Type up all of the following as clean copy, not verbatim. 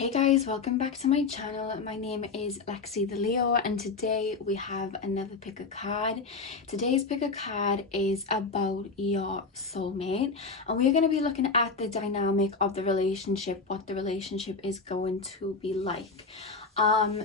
Hey guys, welcome back to my channel. My name is Lexi The Leo and today we have another pick a card. Today's pick a card is about your soulmate and we're going to be looking at the dynamic of the relationship, what the relationship is going to be like.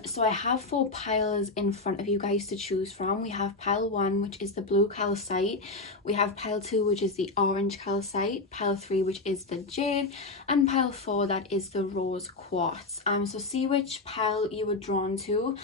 So I have 4 piles in front of you guys to choose from. We have pile 1, which is the blue calcite. We have pile 2, which is the orange calcite. Pile 3, which is the jade. And pile 4, that is the rose quartz. So see which pile you were drawn to.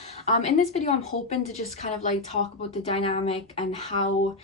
In this video, I'm hoping to just kind of like talk about the dynamic and how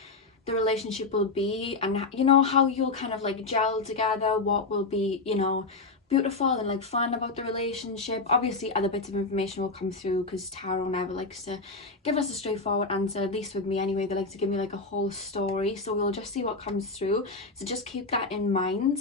the relationship will be, and you know, how you'll kind of like gel together, what will be, you know, beautiful and like fun about the relationship. Obviously other bits of information will come through because tarot never likes to give us a straightforward answer, at least with me anyway. They like to give me like a whole story, so we'll just see what comes through, so just keep that in mind.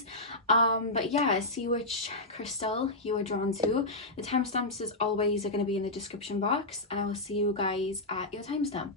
But yeah, see which crystal you are drawn to. The timestamps as always are going to be in the description box, and I will see you guys at your timestamp.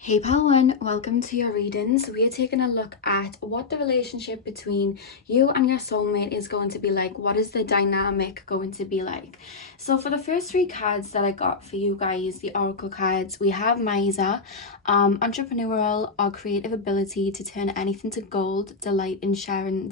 Hey pal 1, welcome to your reading. So we are taking a look at what the relationship between you and your soulmate is going to be like. What is the dynamic going to be like? So for the first 3 cards that I got for you guys, the oracle cards, we have Miser, entrepreneurial or creative ability to turn anything to gold, delight in sharing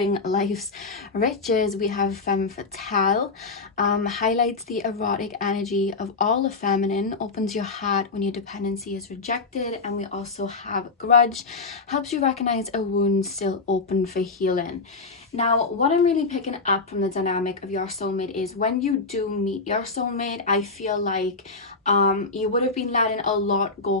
life's riches. We have femme fatale, highlights the erotic energy of all the feminine, opens your heart when your dependency is rejected. And we also have grudge, helps you recognize a wound still open for healing. Now, what I'm really picking up from the dynamic of your soulmate is when you do meet your soulmate, I feel like you would have been letting a lot go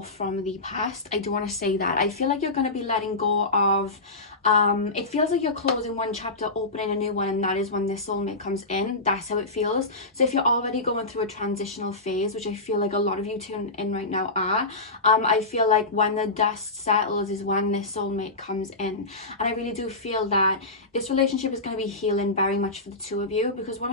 from the past. I do want to say that. I feel like you're going to be letting go of it feels like you're closing one chapter, opening a new one, and that is when the soulmate comes in. That's how it feels. So if you're already going through a transitional phase, which I feel like a lot of you tuned in right now are, I feel like when the dust settles is when this soulmate comes in. And I really do feel that this relationship is going to be healing very much for the two of you, because what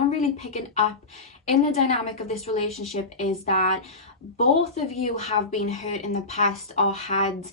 I'm really picking up in the dynamic of this relationship is that both of you have been hurt in the past or had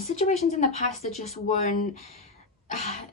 situations in the past that just weren't,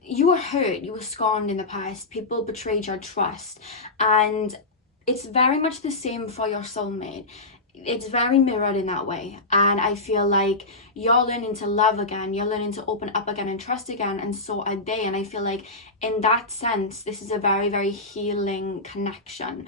you were hurt, you were scorned in the past, people betrayed your trust, and it's very much the same for your soulmate. It's very mirrored in that way, and I feel like you're learning to love again, you're learning to open up again and trust again, and so are they. And I feel like in that sense this is a very, very healing connection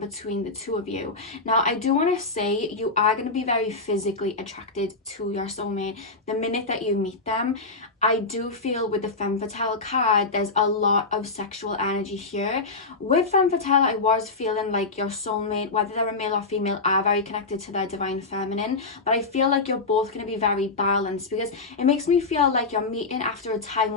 between the two of you. Now, I do want to say you are going to be very physically attracted to your soulmate the minute that you meet them. I do feel with the femme fatale card there's a lot of sexual energy here. With femme fatale, I was feeling like your soulmate, whether they're a male or female, are very connected to their divine feminine, but I feel like you're both going to be very balanced, because it makes me feel like you're meeting after a time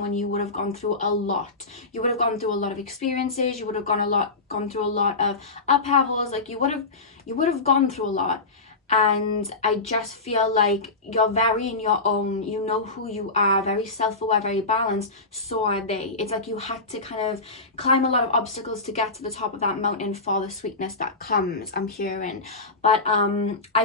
when you would have gone through a lot. You would have gone through a lot of experiences, you would have gone through a lot of upheavals, like you would have gone through a lot. And I just feel like you're very in your own, you know who you are, very self-aware, very balanced. So are they. It's like you had to kind of climb a lot of obstacles to get to the top of that mountain for the sweetness that comes, I'm hearing. But I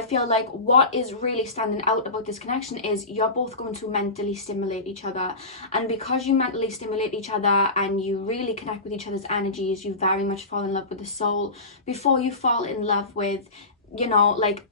feel like what is really standing out about this connection is you're both going to mentally stimulate each other, and because you mentally stimulate each other and you really connect with each other's energies, you very much fall in love with the soul before you fall in love with, you know, like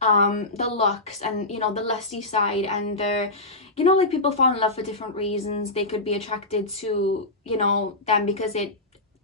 the looks and, you know, the lusty side, and the, you know, like people fall in love for different reasons. They could be attracted to, you know, them because it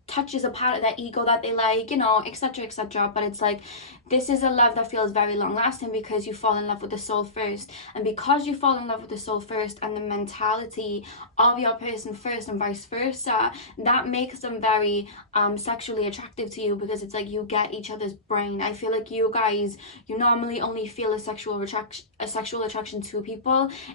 touches a part of their ego that they like, you know, etc, etc. But it's like, this is a love that feels very long lasting because you fall in love with the soul first, and because you fall in love with the soul first and the mentality of your person first and vice versa, that makes them very sexually attractive to you, because it's like you get each other's brain. I feel like you guys, you normally only feel a sexual attraction to people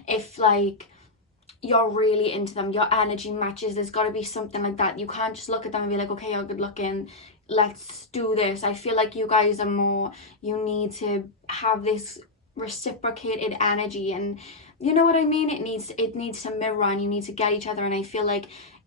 if like you're really into them, your energy matches. There's got to be something like that. You can't just look at them and be like, okay, you're good looking, let's do this. I feel like you guys are more, you need to have this reciprocated energy, and you know what I mean, it needs to mirror, and you need to get each other. And I feel like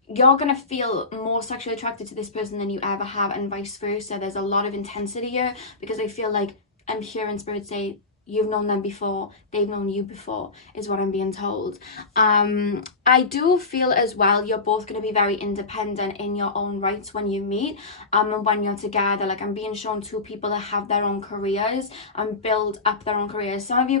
you're gonna feel more sexually attracted to this person than you ever have, and vice versa. There's a lot of intensity here, because I feel like I'm hearing spirit say you've known them before, they've known you before, is what I'm being told. I do feel as well you're both going to be very independent in your own rights when you meet, and when you're together. Like, I'm being shown two people that have their own careers and build up their own careers. Some of you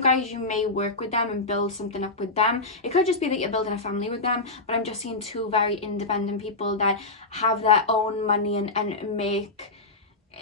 guys, you may work with them and build something up with them. It could just be that you're building a family with them, but I'm just seeing two very independent people that have their own money and make...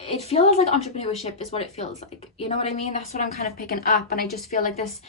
It feels like entrepreneurship is what it feels like. You know what I mean? That's what I'm kind of picking up. And I just feel like there's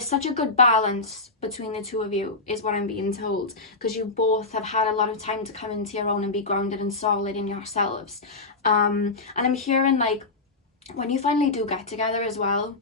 such a good balance between the two of you, is what I'm being told. Because you both have had a lot of time to come into your own and be grounded and solid in yourselves. And I'm hearing, like, when you finally do get together as well,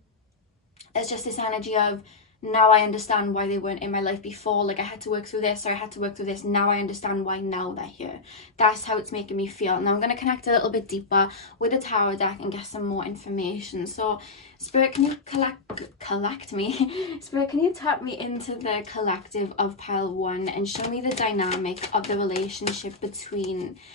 there's just this energy of, now I understand why they weren't in my life before. Like, I had to work through this, or I had to work through this. Now I understand why now they're here. That's how it's making me feel. Now I'm going to connect a little bit deeper with the tarot deck and get some more information. So, Spirit, can you collect me? Spirit, can you tap me into the collective of pile 1 and show me the dynamic of the relationship between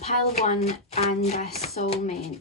pile 1 and their soulmate?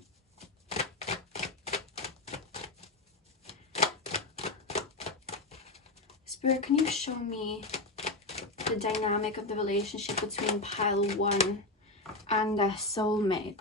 Spirit, can you show me the dynamic of the relationship between pile 1 and their soulmate?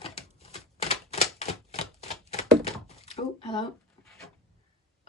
Oh, hello.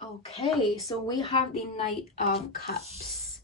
Okay, so we have the Knight of Cups.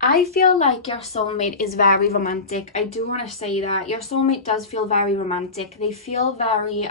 I feel like your soulmate is very romantic. I do want to say that. Your soulmate does feel very romantic. They feel very...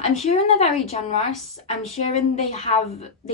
I'm hearing they're very generous. I'm hearing they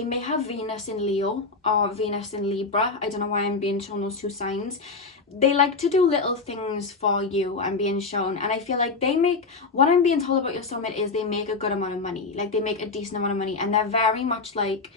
may have Venus in Leo or Venus in Libra. I don't know why I'm being shown those two signs. They like to do little things for you, I'm being shown. And I feel like they make, what I'm being told about your soulmate is they make a good amount of money. Like, they make a decent amount of money. And they're very much like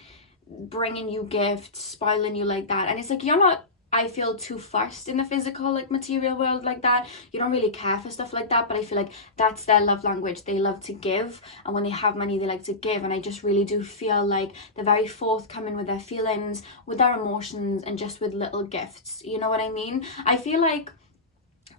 bringing you gifts, spoiling you like that. And it's like, you're not, I feel, too fussed in the physical, like, material world like that. You don't really care for stuff like that, but I feel like that's their love language. They love to give, and when they have money, they like to give. And I just really do feel like they're very forthcoming with their feelings, with their emotions, and just with little gifts. You know what I mean? I feel like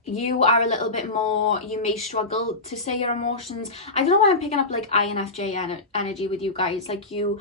you are a little bit more, you may struggle to say your emotions. I don't know why I'm picking up like INFJ energy with you guys. Like, you're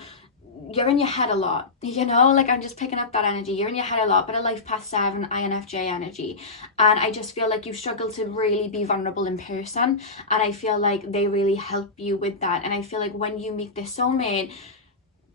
in your head a lot, you know, like, I'm just picking up that energy. You're in your head a lot, but a life past 7 INFJ energy. And I just feel like you struggle to really be vulnerable in person, and I feel like they really help you with that. And I feel like when you meet this soulmate,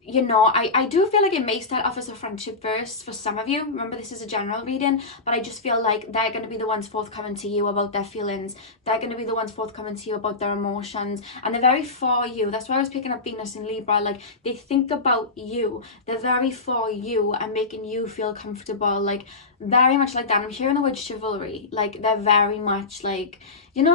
you know, I do feel like it may start off as a friendship first for some of you. Remember, this is a general reading, but I just feel like they're going to be the ones forthcoming to you about their feelings. They're going to be the ones forthcoming to you about their emotions, and they're very for you. That's why I was picking up Venus in Libra. Like, they think about you. They're very for you and making you feel comfortable, like, very much like that. I'm hearing the word chivalry. Like, they're very much like, you know,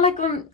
like when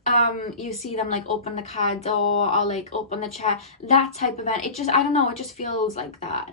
you see them like open the car door or like open the chair, that type of event. It just, I don't know, it just feels like that.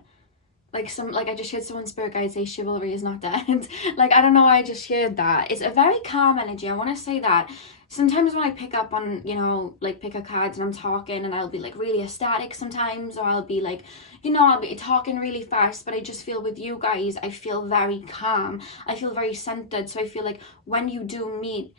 Like, I just heard someone spirit guide say chivalry is not dead. Like, I don't know, I just heard that. It's a very calm energy, I want to say that. Sometimes when I pick up on, you know, like, pick a cards and I'm talking, and I'll be like really ecstatic sometimes, or I'll be like, you know, I'll be talking really fast, but I just feel with you guys, I feel very calm. I feel very centered. So I feel like when you do meet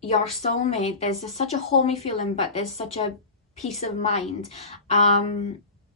your soulmate, there's such a homey feeling, but there's such a peace of mind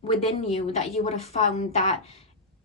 within you that you would have found that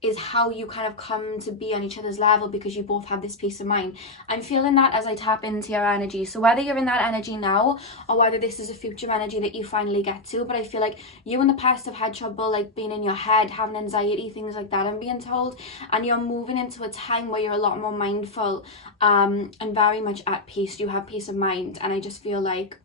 is how you kind of come to be on each other's level, because you both have this peace of mind. I'm feeling that as I tap into your energy. So whether you're in that energy now, or whether this is a future energy that you finally get to, but I feel like you in the past have had trouble, like, being in your head, having anxiety, things like that, I'm being told, and you're moving into a time where you're a lot more mindful and very much at peace. You have peace of mind, and I just feel like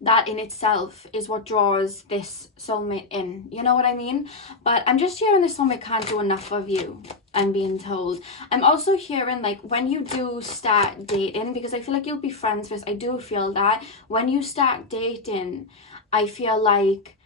that in itself is what draws this soulmate in, you know what I mean? But I'm just hearing this soulmate can't do enough of you, I'm being told. I'm also hearing, like, when you do start dating, because I feel like you'll be friends first, I do feel that when you start dating, I feel like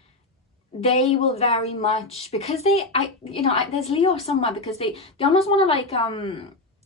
they will very much, because there's Leo somewhere, because they almost want to, like,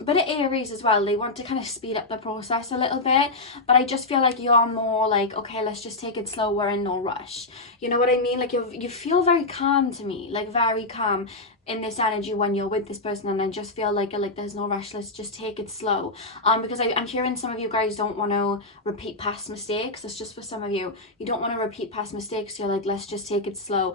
but at Aries as well, they want to kind of speed up the process a little bit. But I just feel like you're more like, okay, let's just take it slow, we're in no rush. You know what I mean? Like, you feel very calm to me, like very calm. in this energy when you're with this person, and I just feel like there's no rush, let's just take it slow. Because I'm hearing some of you guys don't want to repeat past mistakes. That's just for some of you. You don't want to repeat past mistakes, so you're like, let's just take it slow.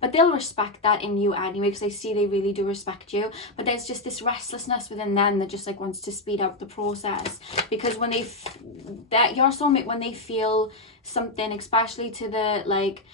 But they'll respect that in you anyway, because I see they really do respect you. But there's just this restlessness within them that just like wants to speed up the process, because when that your soulmate, when they feel something, especially to the like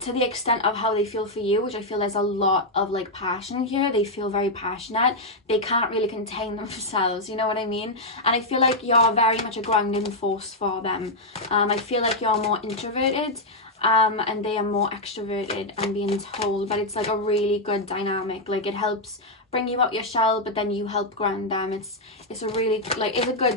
to the extent of how they feel for you, which I feel there's a lot of like passion here. They feel very passionate. They can't really contain themselves, you know what I mean? And I feel like you're very much a grounding force for them. I feel like you're more introverted, and they are more extroverted, I'm being told. But it's like a really good dynamic. Like, it helps bring you out your shell, but then you help ground them. It's a really, like, it's a good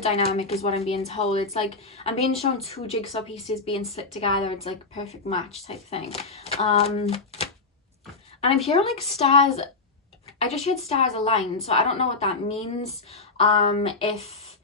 dynamic is what I'm being told. It's like I'm being shown two jigsaw pieces being slipped together. It's like a perfect match type thing. And I'm hearing like stars. I just heard stars aligned, so I don't know what that means. If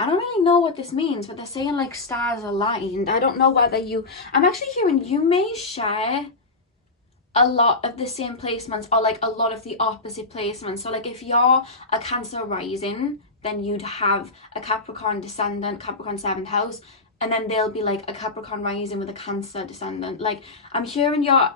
I don't really know what this means, but they're saying like stars aligned. I don't know whether I'm actually hearing you may share a lot of the same placements, or like a lot of the opposite placements. So like if you're a Cancer rising, then you'd have a Capricorn descendant, Capricorn 7th house, and then they'll be like a Capricorn rising with a Cancer descendant. Like, I'm hearing your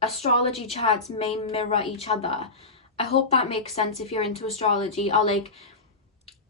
astrology charts may mirror each other. I hope that makes sense if you're into astrology. Or like,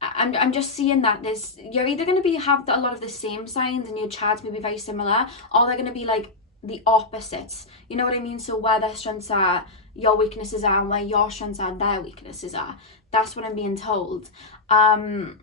I'm just seeing that you're either going to have a lot of the same signs and your charts may be very similar, or they're going to be like the opposites, you know what I mean? So where their strengths are, your weaknesses are, and where your strengths are, their weaknesses are. That's what I'm being told. That's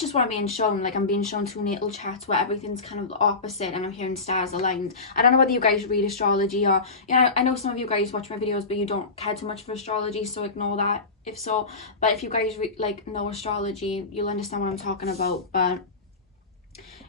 just what I'm being shown. Like, I'm being shown two natal charts where everything's kind of the opposite, and I'm hearing stars aligned. I don't know whether you guys read astrology, or, you know, I know some of you guys watch my videos but you don't care too much for astrology, so ignore that if so. But if you guys know astrology, you'll understand what I'm talking about. But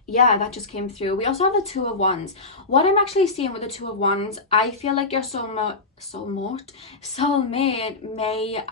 yeah, that just came through. We also have the Two of Wands. What I'm actually seeing with the Two of Wands, I feel like your soulmate may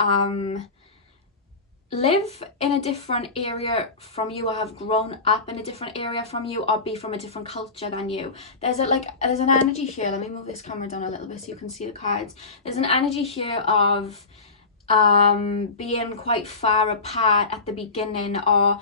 live in a different area from you, or have grown up in a different area from you, or be from a different culture than you. There's an energy here. Let me move this camera down a little bit so you can see the cards. There's an energy here of being quite far apart at the beginning, or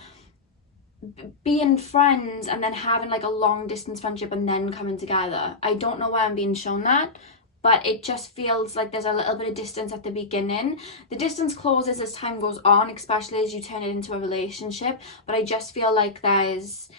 being friends and then having like a long distance friendship and then coming together. I don't know why I'm being shown that, but it just feels like there's a little bit of distance at the beginning. The distance closes as time goes on, especially as you turn it into a relationship. But I just feel like there's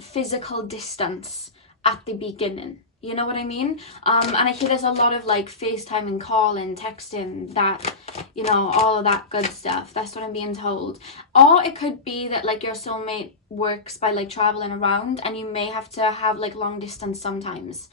physical distance at the beginning. You know what I mean? And I hear there's a lot of like FaceTime and calling, texting, that, you know, all of that good stuff. That's what I'm being told. Or it could be that like your soulmate works by like traveling around, and you may have to have like long distance sometimes.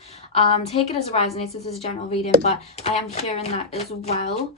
Take it as it resonates. This is a general reading, but I am hearing that as well.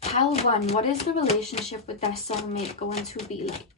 Pile 1, what is the relationship with their soulmate going to be like?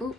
Ooh.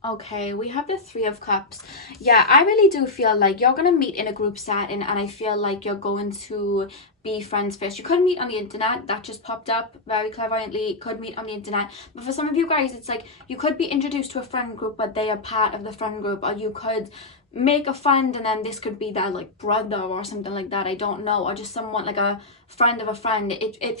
Okay, we have the Three of Cups. Yeah, I really do feel like you're going to meet in a group setting, and I feel like you're going to be friends first. You could meet on the internet. That just popped up very clairvoyantly. Could meet on the internet. But for some of you guys, it's like you could be introduced to a friend group, but they are part of the friend group. Or you could make a friend, and then this could be their like brother or something like that. I don't know. Or just someone like a friend of a friend. It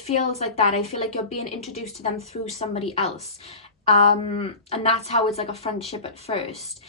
feels like that. I feel like you're being introduced to them through somebody else. And that's how it's like a friendship at first.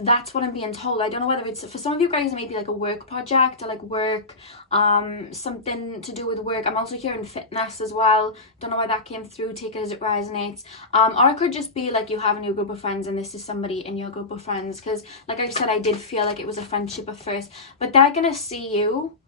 That's what I'm being told. I don't know whether it's for some of you guys, maybe like a work project, or like work, something to do with work. I'm also hearing fitness as well. Don't know why that came through. Take it as it resonates. Or it could just be like you have a new group of friends, and this is somebody in your group of friends, because like I said, I did feel like it was a friendship at first, but they're gonna see you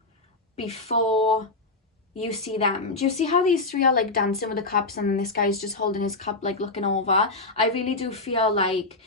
before you see them. Do you see how these three are like dancing with the cups, and then this guy's just holding his cup, like looking over? I really do feel like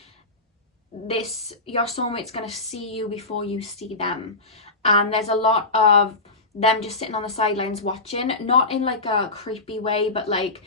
your soulmate's gonna see you before you see them. And there's a lot of them just sitting on the sidelines watching, not in like a creepy way, but like,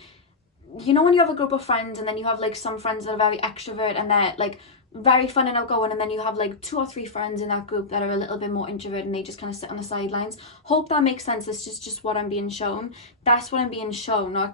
you know, when you have a group of friends and then you have like some friends that are very extrovert and they're like very fun and outgoing, and then you have like 2 or 3 friends in that group that are a little bit more introverted and they just kind of sit on the sidelines. Hope that makes sense. This is just what I'm being shown. That's what I'm being shown. Or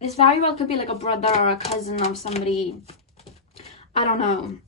this very well could be like a brother or a cousin of somebody. I don't know.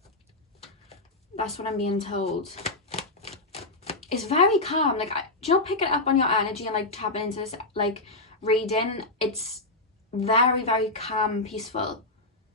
That's what I'm being told. It's very calm. Like, do you know, picking up on your energy and like tapping into this like reading, it's very, very calm, peaceful.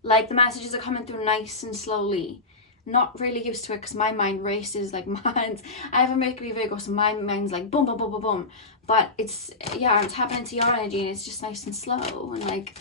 Like, the messages are coming through nice and slowly. Not really used to it because my mind races like mad. I have a Mercury Virgo, so my mind's like boom, boom, boom, boom, boom. But it's, yeah, I'm tapping into your energy and it's just nice and slow. And like,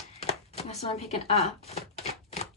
that's what I'm picking up.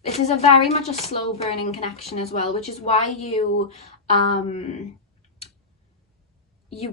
This is a very much a slow burning connection as well, which is why you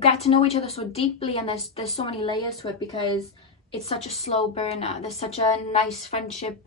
get to know each other so deeply, and there's so many layers to it because it's such a slow burner. There's such a nice friendship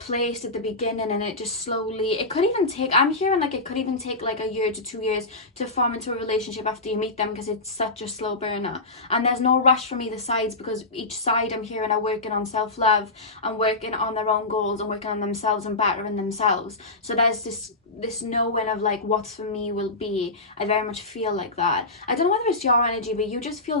placed at the beginning, and it just slowly, it could even take, I'm hearing like it could even take like a year to 2 years to form into a relationship after you meet them, because it's such a slow burner. And there's no rush from either sides, because each side I'm hearing are working on self-love and working on their own goals and working on themselves and bettering themselves. So there's this knowing of like what's for me will be. I very much feel like that. I don't know whether it's your energy, but you just feel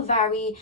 very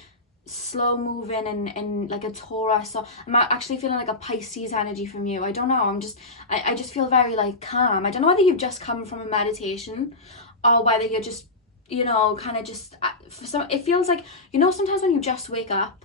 slow moving and like a Taurus. So I'm actually feeling like a Pisces energy from you. I don't know, I just feel very like calm. I don't know whether you've just come from a meditation or whether you're just, you know, kind of just, for some, it feels like, you know, sometimes when you just wake up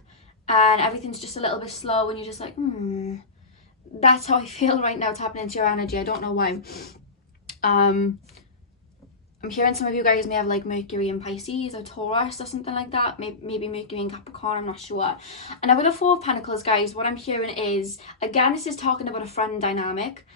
and everything's just a little bit slow and you're just like, that's how I feel right now, tapping into your energy. I don't know why. I'm hearing some of you guys may have like Mercury in Pisces or Taurus or something like that. Maybe Mercury in Capricorn, I'm not sure. And now with the Four of Pentacles, guys, what I'm hearing is, again, this is talking about a friend dynamic.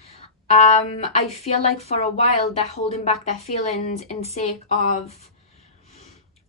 I feel like for a while they're holding back their feelings in sake of,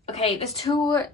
okay, there's two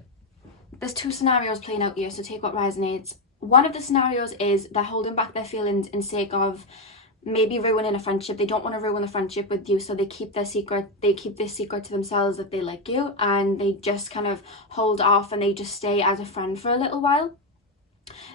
scenarios playing out here, so take what resonates. One of the scenarios is they're holding back their feelings in sake of maybe ruining a friendship. They don't want to ruin the friendship with you, so they keep this secret to themselves that they like you, and they just kind of hold off and they just stay as a friend for a little while.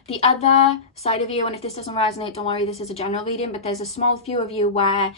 The other side of you, and if this doesn't resonate, don't worry, this is a general reading, but there's a small few of you where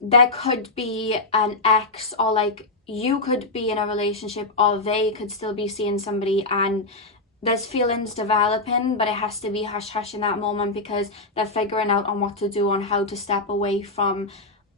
there could be an ex, or like you could be in a relationship, or they could still be seeing somebody, and there's feelings developing, but it has to be hush hush in that moment because they're figuring out on what to do, on how to step away from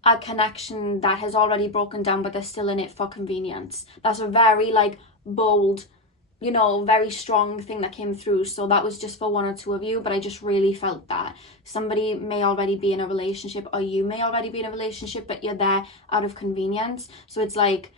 a connection that has already broken down, but they're still in it for convenience. That's a very like bold, you know, very strong thing that came through. So that was just for one or two of you, but I just really felt that somebody may already be in a relationship, or you may already be in a relationship, but you're there out of convenience. So it's like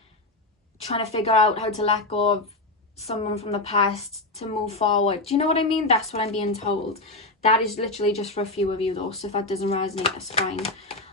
trying to figure out how to let go of someone from the past to move forward. Do you know what I mean? That's what I'm being told. That is literally just for a few of you though, so if that doesn't resonate, that's fine.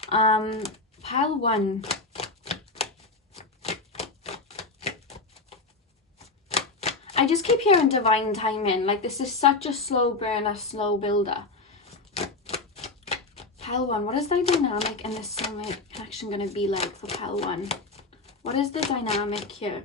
Pile 1. I just keep hearing divine timing. Like, this is such a slow burner, slow builder. Pile 1, what is the dynamic in this soulmate connection going to be like for pile 1? What is the dynamic here?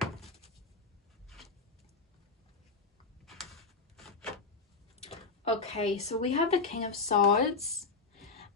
Okay, so we have the King of Swords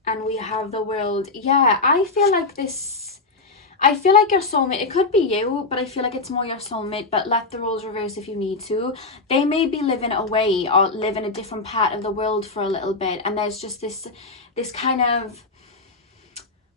and we have the World. Yeah, I feel like your soulmate, it could be you, but I feel like it's more your soulmate, but let the roles reverse if you need to. They may be living away or live in a different part of the world for a little bit, and there's just this kind of,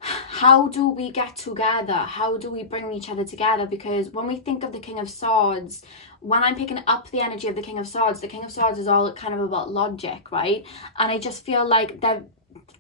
how do we get together? How do we bring each other together? Because when we think of the King of Swords, when I'm picking up the energy of the King of Swords is all kind of about logic, right? And I just feel like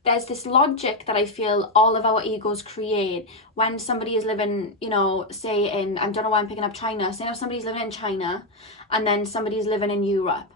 there's this logic that I feel all of our egos create when somebody is living, you know, say in, I don't know why I'm picking up China, say if somebody's living in China and then somebody's living in Europe,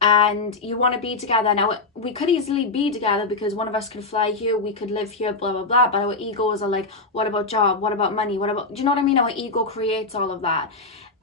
and you want to be together. Now, we could easily be together because one of us could fly here, we could live here, blah, blah, blah, but our egos are like, what about job? What about money? What about, do you know what I mean? Our ego creates all of that.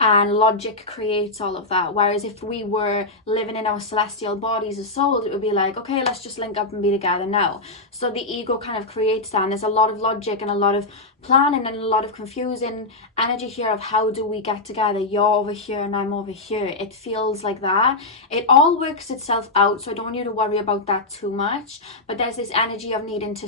And logic creates all of that. Whereas if we were living in our celestial bodies as souls, it would be like, okay, let's just link up and be together now. So the ego kind of creates that. And there's a lot of logic and a lot of planning and a lot of confusing energy here of how do we get together? You're over here and I'm over here. It feels like that. It all works itself out. So I don't want you to worry about that too much. But there's this energy of needing to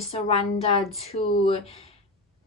surrender to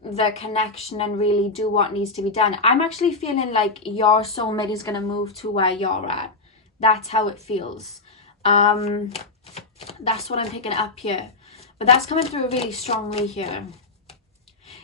the connection and really do what needs to be done. I'm actually feeling like your soulmate is going to move to where you're at. That's how it feels. That's what I'm picking up here. But that's coming through really strongly here.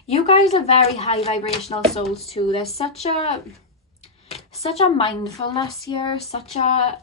You guys are very high vibrational souls too. There's such a mindfulness here, such a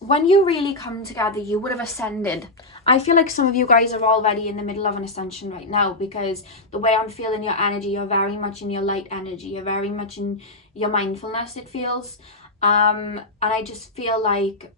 when you really come together, you would have ascended. I feel like some of you guys are already in the middle of an ascension right now, because the way I'm feeling your energy, you're very much in your light energy, you're very much in your mindfulness, it feels. And I just feel like,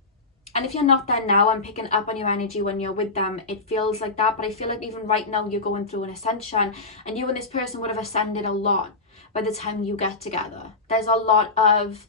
and if you're not there now, I'm picking up on your energy when you're with them, it feels like that. But I feel like even right now you're going through an ascension, and you and this person would have ascended a lot by the time you get together. There's a lot of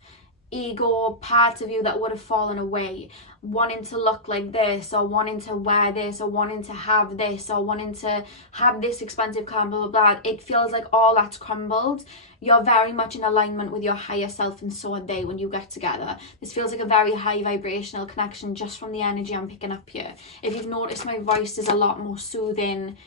ego parts of you that would have fallen away, wanting to look like this, or wanting to wear this, or wanting to have this, or wanting to have this expensive car, blah blah blah. It feels like all that's crumbled. You're very much in alignment with your higher self, and so are they when you get together. This feels like a very high vibrational connection just from the energy I'm picking up here. If you've noticed, my voice is a lot more soothing,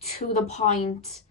to the point,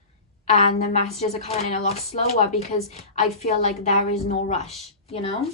and the messages are coming in a lot slower because I feel like there is no rush, you know?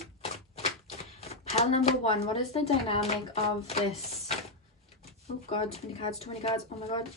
Pile number 1, what is the dynamic of this? Oh god, too many cards, oh my god.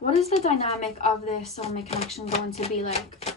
What is the dynamic of this soulmate connection going to be like?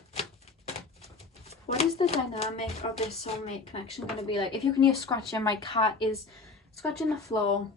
What is the dynamic of this soulmate connection going to be like? If you can hear scratching, my cat is scratching the floor.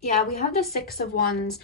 Yeah, we have the 6 of Wands.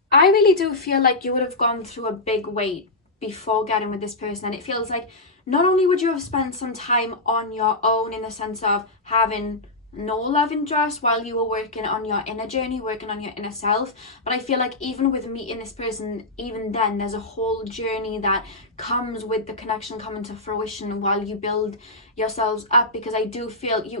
I really do feel like you would have gone through a big wait before getting with this person. And it feels like not only would you have spent some time on your own, in the sense of having no love interest while you were working on your inner journey, working on your inner self, but I feel like even with meeting this person, even then there's a whole journey that comes with the connection coming to fruition while you build yourselves up. Because I do feel you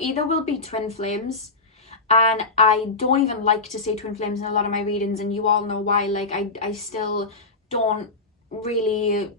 either will be twin flames, and I don't even like to say twin flames in a lot of my readings, and you all know why. Like I still don't really,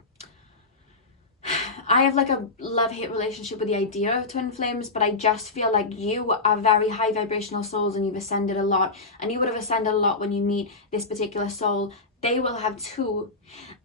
I have like a love-hate relationship with the idea of twin flames, but I just feel like you are very high vibrational souls, and you've ascended a lot, and you would have ascended a lot when you meet this particular soul. They will have too,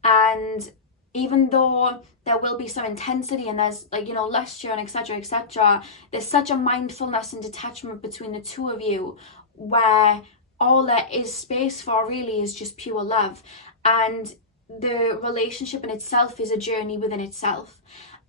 and even though there will be some intensity and there's, like, you know, luster and etc, there's such a mindfulness and detachment between the two of you, where all there is space for really is just pure love. And the relationship in itself is a journey within itself.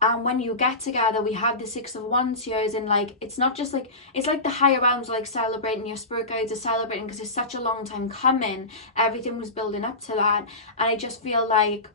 And when you get together, we have the 6 of Wands here, as in, like, it's not just like, it's like the higher realms are like celebrating, your spirit guides are celebrating, because it's such a long time coming. Everything was building up to that. And I just feel like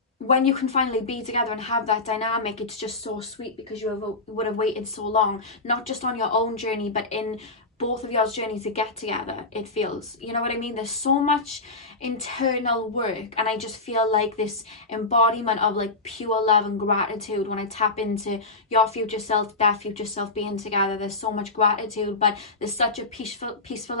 when you can finally be together and have that dynamic, it's just so sweet, because you would have waited so long, not just on your own journey, but in both of y'all's journeys to get together. It feels, you know what I mean? There's so much internal work, and I just feel like this embodiment of like pure love and gratitude when I tap into your future self, their future self being together. There's so much gratitude, but there's such a peaceful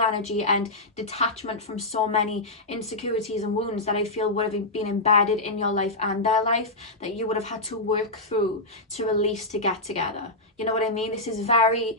energy and detachment from so many insecurities and wounds that I feel would have been embedded in your life and their life, that you would have had to work through to release to get together. You know what I mean? This is very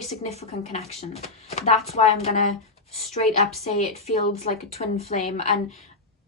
significant connection. That's why I'm gonna straight up say it feels like a twin flame. And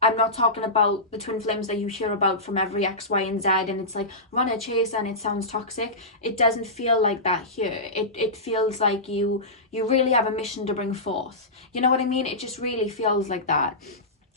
I'm not talking about the twin flames that you hear about from every X, Y, and Z, and it's like run a chase and it sounds toxic. It doesn't feel like that here. It feels like you really have a mission to bring forth. You know what I mean? It just really feels like that.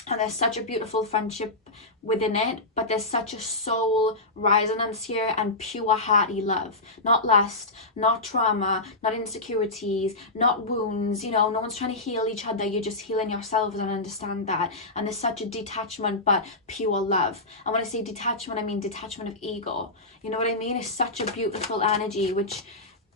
And there's such a beautiful friendship within it, but there's such a soul resonance here, and pure hearty love. Not lust, not trauma, not insecurities, not wounds. You know, no one's trying to heal each other. You're just healing yourselves, and understand that. And there's such a detachment, but pure love. And when I say detachment, I mean detachment of ego. You know what I mean? It's such a beautiful energy, which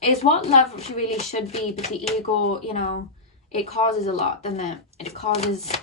is what love really should be. But the ego, you know, it causes a lot, doesn't it? It causes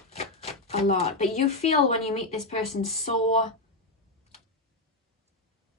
a lot. But you feel when you meet this person, so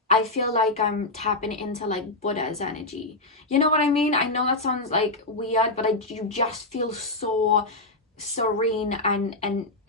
I feel like I'm tapping into like Buddha's energy. You know what I mean? I know that sounds like weird, but you just feel so serene and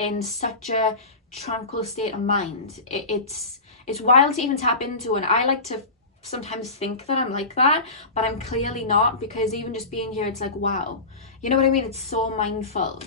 in such a tranquil state of mind. It's wild to even tap into, and I like to sometimes think that I'm like that, but I'm clearly not, because even just being here, it's like, wow. You know what I mean? It's so mindful.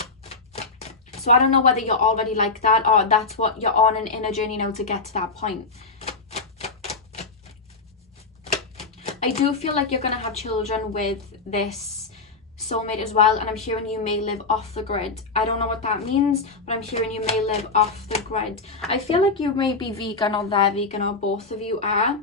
So I don't know whether you're already like that, or that's what you're on an inner journey now to get to that point. I do feel like you're going to have children with this soulmate as well, and I'm hearing you may live off the grid. I don't know what that means, but I'm hearing you may live off the grid. I feel like you may be vegan, or they're vegan, or both of you are.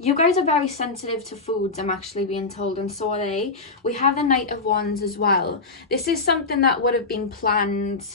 You guys are very sensitive to foods, I'm actually being told, and so are they. We have the Knight of Wands as well. This is something that would have been planned,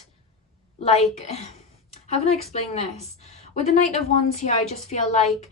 like, how can I explain this? With the Knight of Wands here, I just feel like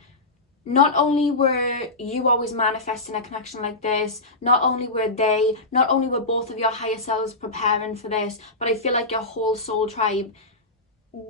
not only were you always manifesting a connection like this, not only were both of your higher selves preparing for this, but I feel like your whole soul tribe,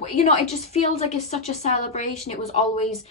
you know, it just feels like it's such a celebration. It was always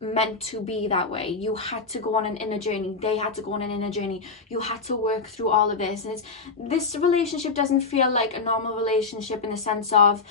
meant to be that way. You had to go on an inner journey. They had to go on an inner journey. You had to work through all of this. And this relationship doesn't feel like a normal relationship in the sense of,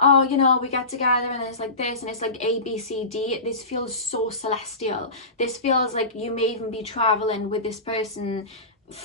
oh, you know, we get together and it's like this and it's like A, B, C, D. This feels so celestial. This feels like you may even be traveling with this person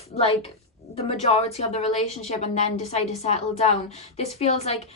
like the majority of the relationship and then decide to settle down. This feels like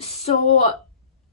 so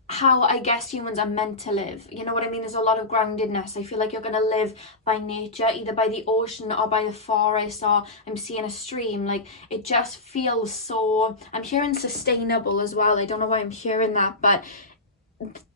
how I guess humans are meant to live. You know what I mean? There's a lot of groundedness. I feel like you're going to live by nature, either by the ocean or by the forest, or I'm seeing a stream. Like, it just feels so, I'm hearing sustainable as well. I don't know why I'm hearing that, but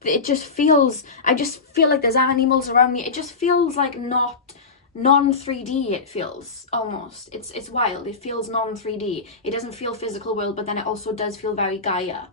it just feels, I just feel like there's animals around me. It just feels like not non-3D. It feels almost, it's wild. It feels non-3D. It doesn't feel physical world, but then it also does feel very Gaia.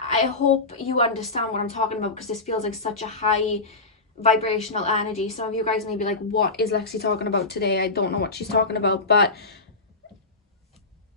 I hope you understand what I'm talking about, because this feels like such a high vibrational energy. Some of you guys may be like, what is Lexi talking about today? I don't know what she's talking about, but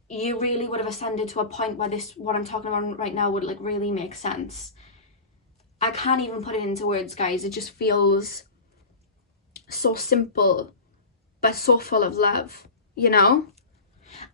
you really would have ascended to a point where this, what I'm talking about right now, would like really make sense. I can't even put it into words, guys. It just feels so simple, but so full of love, you know?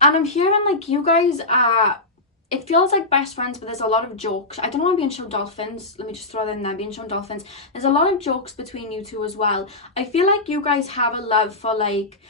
And I'm hearing like you guys are, it feels like best friends, but there's a lot of jokes. I don't know why I'm being shown dolphins. Let me just throw that in there, being shown dolphins. There's a lot of jokes between you two as well. I feel like you guys have a love for like,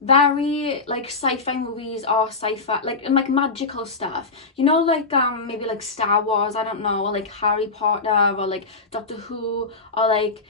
very like sci-fi movies or sci-fi, like magical stuff. You know, like, maybe like Star Wars, I don't know, or like Harry Potter, or like Doctor Who, or like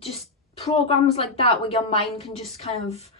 just programs like that where your mind can just kind of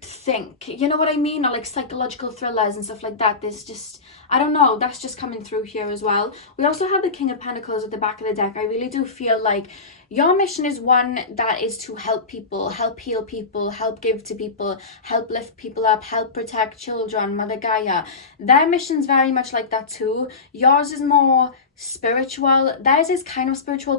think, you know what I mean? Or like psychological thrillers and stuff like that. There's just, I don't know, that's just coming through here as well. We also have the King of Pentacles at the back of the deck. I really do feel like your mission is one that is to help people, help heal people, help give to people, help lift people up, help protect children, Mother Gaia. Their mission's very much like that too. Yours is more spiritual. Theirs is kind of spiritual,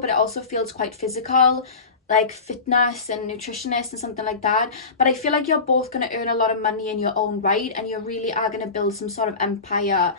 but it also feels quite physical, like fitness and nutritionist and something like that. But I feel like you're both going to earn a lot of money in your own right, and you really are going to build some sort of empire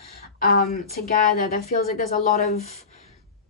together. There feels like there's a lot of,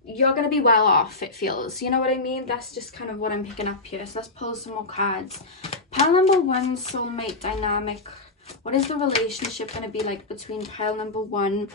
you're going to be well off, it feels, you know what I mean? That's just kind of what I'm picking up here. So let's pull some more cards. Pile number one, soulmate dynamic. What is the relationship going to be like between pile number one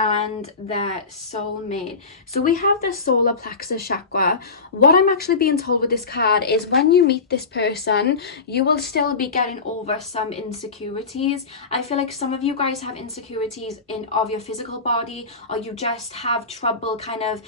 and their soulmate? So we have the solar plexus chakra. What I'm actually being told with this card is when you meet this person, you will still be getting over some insecurities. I feel like some of you guys have insecurities of your physical body, or you just have trouble kind of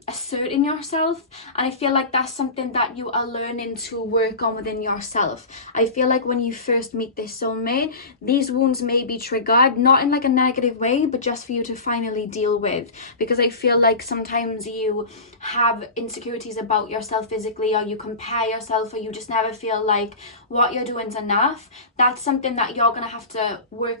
asserting yourself, and I feel like that's something that you are learning to work on within yourself. I feel like when you first meet this soulmate, these wounds may be triggered, not in like a negative way, but just for you to finally deal with, because I feel like sometimes you have insecurities about yourself physically, or you compare yourself, or you just never feel like what you're doing is enough. That's something that you're gonna have to work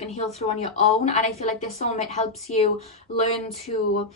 and heal through on your own, and I feel like this soulmate helps you learn to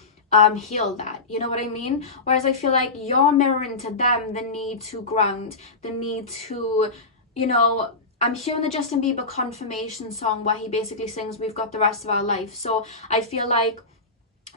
heal that, you know what I mean? Whereas I feel like you're mirroring to them the need to ground, the need to, you know, I'm hearing the Justin Bieber confirmation song where he basically sings, we've got the rest of our life. So I feel like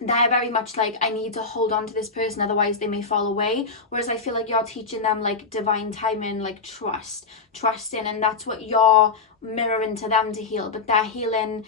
they're very much like, I need to hold on to this person, otherwise they may fall away. Whereas I feel like you're teaching them like divine timing, like trusting, and that's what you're mirroring to them to heal. But they're healing,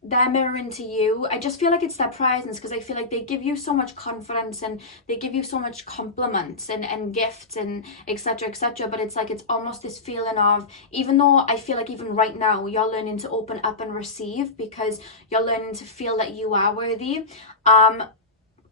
they're mirroring to you. I just feel like it's their presence, because I feel like they give you so much confidence, and they give you so much compliments and gifts and etc, but it's like, it's almost this feeling of, even though I feel like even right now you're learning to open up and receive, because you're learning to feel that you are worthy,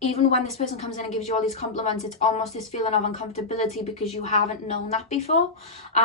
even when this person comes in and gives you all these compliments, it's almost this feeling of uncomfortability because you haven't known that before.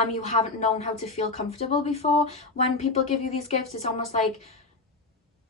You haven't known how to feel comfortable before. When people give you these gifts, it's almost like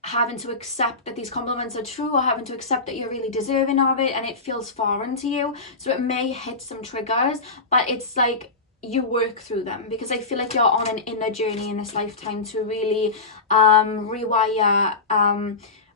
having to accept that these compliments are true, or having to accept that you're really deserving of it, and it feels foreign to you. So it may hit some triggers, but it's like you work through them, because I feel like you're on an inner journey in this lifetime to really rewire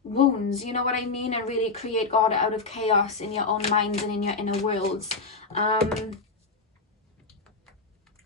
wounds, you know what I mean, and really create God out of chaos in your own minds and in your inner worlds.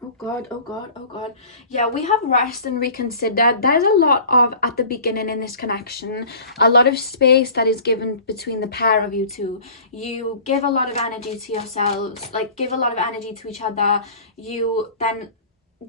Oh God, oh God, oh God. Yeah, we have rest and reconsider. There's a lot of, at the beginning in this connection, a lot of space that is given between the pair of you two. You give a lot of energy to yourselves, like give a lot of energy to each other. You then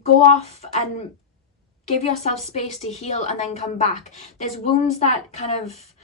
go off and give yourself space to heal and then come back. There's wounds that kind of,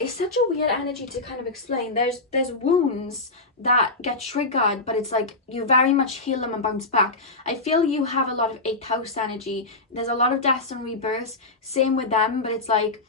it's such a weird energy to kind of explain. There's wounds that get triggered, but it's like you very much heal them and bounce back. I feel you have a lot of 8th house energy. There's a lot of deaths and rebirths. Same with them, but it's like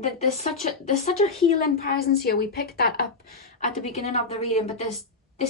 there's such a healing presence here. We picked that up at the beginning of the reading, but this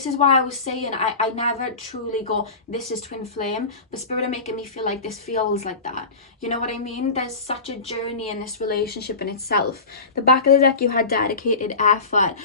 is why I was saying I never truly go, this is twin flame, but Spirit are making me feel like this feels like that. You know what I mean? There's such a journey in this relationship in itself. The back of the deck, you had dedicated effort.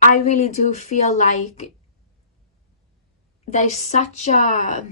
I really do feel like there's such a...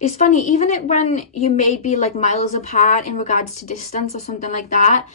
It's funny, even when you may be like miles apart in regards to distance or something like that,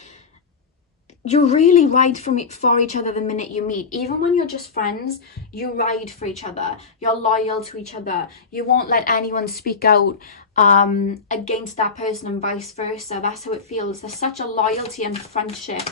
you really ride for each other the minute you meet. Even when you're just friends, you ride for each other. You're loyal to each other. You won't let anyone speak out against that person, and vice versa. That's how it feels. There's such a loyalty and friendship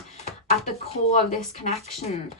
at the core of this connection.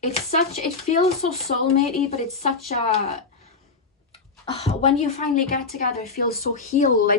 It feels so soulmate-y, but it's such a... when you finally get together, it feels so healed.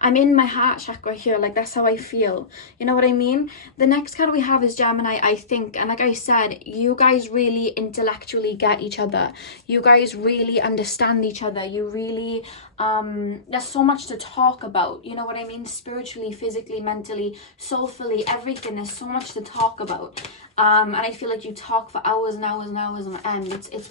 I'm in my heart chakra here, like that's how I feel, you know what I mean? The next card we have is Gemini, I think, and like I said, you guys really intellectually get each other. You guys really understand each other. You really there's so much to talk about, you know what I mean? Spiritually, physically, mentally, soulfully, everything. There's so much to talk about. And I feel like you talk for hours and hours and hours on end. It's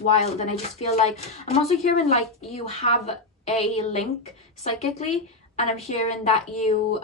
wild. And I just feel like I'm also hearing like you have a link psychically, and I'm hearing that you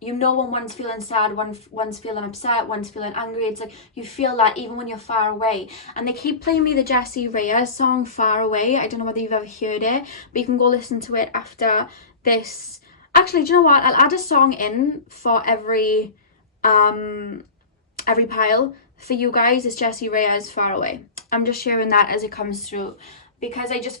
know when one's feeling sad, one's feeling upset, one's feeling angry. It's like you feel that even when you're far away. And they keep playing me the Jessie Reyez song Far Away. I don't know whether you've ever heard it, but you can go listen to it after this. Actually, do you know what, I'll add a song in for every pile for you guys. Is Jessie Reyez Far Away. I'm just sharing that as it comes through, because I just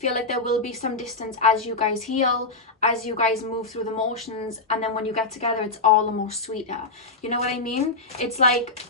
feel like there will be some distance as you guys heal, as you guys move through the motions, and then when you get together, it's all the more sweeter. You know what I mean? It's like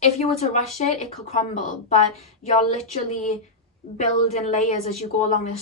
if you were to rush it, it could crumble, but you're literally building layers as you go along.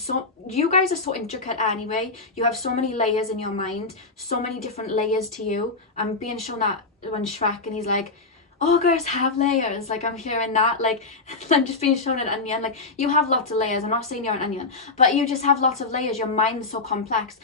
You guys are so intricate anyway. You have so many layers in your mind, so many different layers to you. I'm being shown that when Shrek, and he's like, oh, girls have layers. Like, I'm hearing that. Like, I'm just being shown an onion. Like, you have lots of layers. I'm not saying you're an onion, but you just have lots of layers. Your mind is so complex.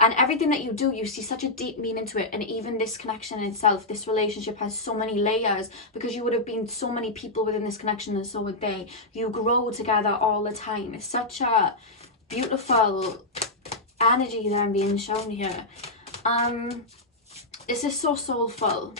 And everything that you do, you see such a deep meaning to it. And even this connection in itself, this relationship has so many layers, because you would have been so many people within this connection, and so would they. You grow together all the time. It's such a beautiful energy that I'm being shown here. This is so soulful.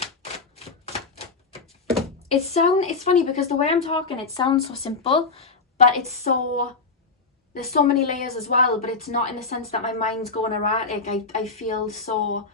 It's funny because the way I'm talking, it sounds so simple, but there's so many layers as well, but it's not in the sense that my mind's going erratic. I feel so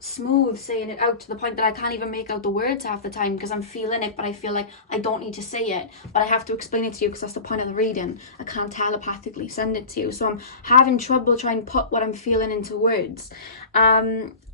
smooth saying it out, to the point that I can't even make out the words half the time, because I'm feeling it, but I feel like I don't need to say it, but I have to explain it to you because that's the point of the reading. I can't telepathically send it to you, so I'm having trouble trying to put what I'm feeling into words.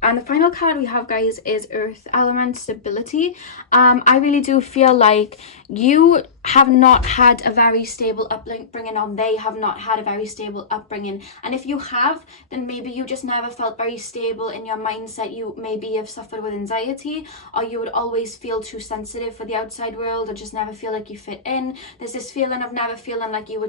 And the final card we have, guys, is Earth Element Stability. I really do feel like you have not had a very stable upbringing, or they have not had a very stable upbringing. And if you have, then maybe you just never felt very stable in your mindset. You maybe have suffered with anxiety, or you would always feel too sensitive for the outside world, or just never feel like you fit in. There's this feeling of never feeling like you were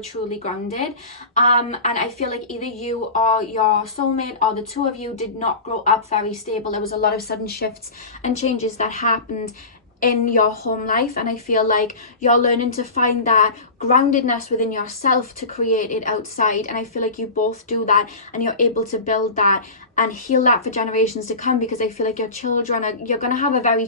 truly grounded. And I feel like either you or your soulmate, or the two of you, did not grow up very very stable. There was a lot of sudden shifts and changes that happened in your home life, and I feel like you're learning to find that groundedness within yourself to create it outside, and I feel like you both do that, and you're able to build that and heal that for generations to come, because I feel like your children are, you're going to have a very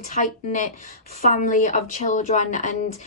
tight-knit family of children, and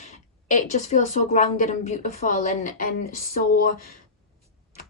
it just feels so grounded and beautiful, and so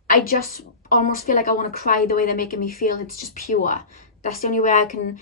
I just almost feel like I want to cry the way they're making me feel. It's just pure. That's the only way I can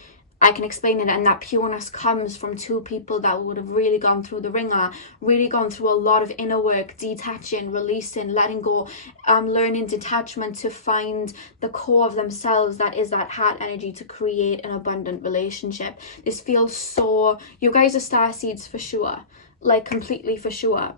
explain it, and that pureness comes from two people that would have really gone through the ringer, really gone through a lot of inner work, detaching, releasing, letting go, learning detachment to find the core of themselves, that is that heart energy, to create an abundant relationship. This feels so, you guys are star seeds for sure, like completely for sure,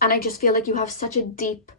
and I just feel like you have such a deep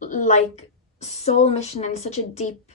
like soul mission and such a deep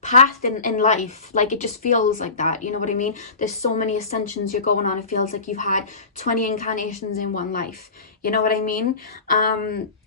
path in life. Like, it just feels like that, you know what I mean? There's so many ascensions you're going on. It feels like you've had 20 incarnations in one life, you know what I mean?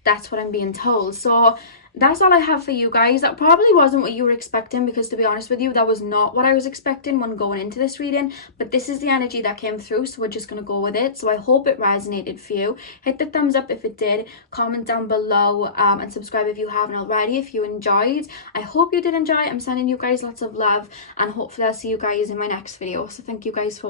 That's what I'm being told. So that's all I have for you guys. That probably wasn't what you were expecting, because to be honest with you, that was not what I was expecting when going into this reading, but this is the energy that came through, so we're just going to go with it. So I hope it resonated for you. Hit the thumbs up if it did, comment down below, and subscribe if you haven't already if you enjoyed. I hope you did enjoy. I'm sending you guys lots of love, and hopefully I'll see you guys in my next video. So thank you guys for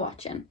watching.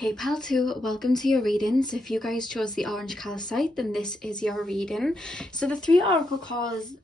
Hey pal 2, welcome to your reading. So if you guys chose the orange calcite, then this is your reading. So the 3 oracle cards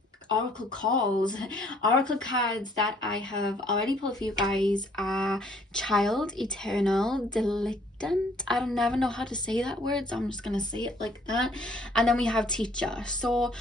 that I have already pulled for you guys are Child, Eternal, Delictant. I don't never know how to say that word, so I'm just gonna say it like that. And then we have Teacher. So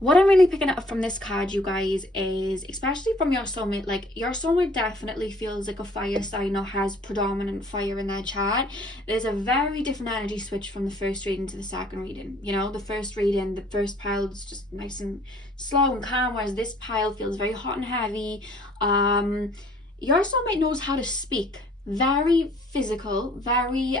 what I'm really picking up from this card, you guys, is especially from your soulmate, like your soulmate definitely feels like a fire sign or has predominant fire in their chart. There's a very different energy switch from the first reading to the second reading. You know, the first reading, the first pile is just nice and slow and calm, whereas this pile feels very hot and heavy. Your soulmate knows how to speak. Very physical, very,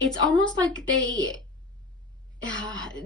it's almost like they...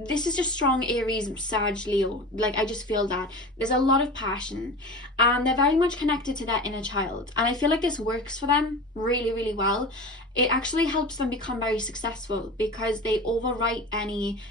this is just strong Aries, Sag, Leo. Like, I just feel that there's a lot of passion, and they're very much connected to that inner child, and I feel like this works for them really, really well. It actually helps them become very successful, because they overwrite any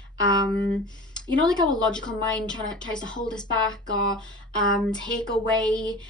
you know, like our logical mind tries to hold us back, or take away,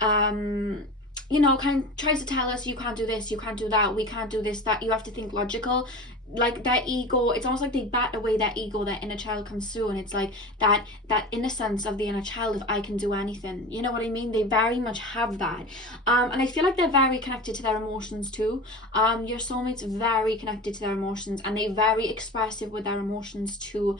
you know, kind of tries to tell us, you can't do this, you can't do that, we can't do this, that, you have to think logical. Like, their ego, it's almost like they bat away their ego, their inner child comes through, and it's like that innocence of the inner child of I can do anything, you know what I mean? They very much have that, and I feel like they're very connected to their emotions too. Your soulmate's very connected to their emotions, and they're very expressive with their emotions too,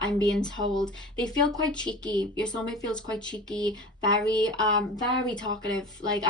I'm being told. They feel quite cheeky. Your soulmate feels quite cheeky, very very talkative. Like,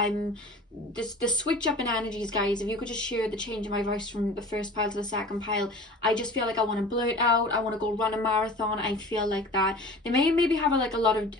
the switch up in energies, guys, if you could just hear the change in my voice from the first pile to the second pile, I just feel like I want to blurt out, I want to go run a marathon. I feel like that. They maybe have a lot of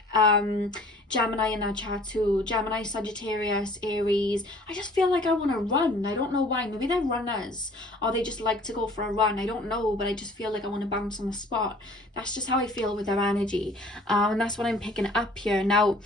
Gemini in that chart too. Gemini, Sagittarius, Aries. I just feel like I want to run. I don't know why. Maybe they're runners, or they just like to go for a run. I don't know, but I just feel like I want to bounce on the spot. That's just how I feel with their energy, and that's what I'm picking up here. Now,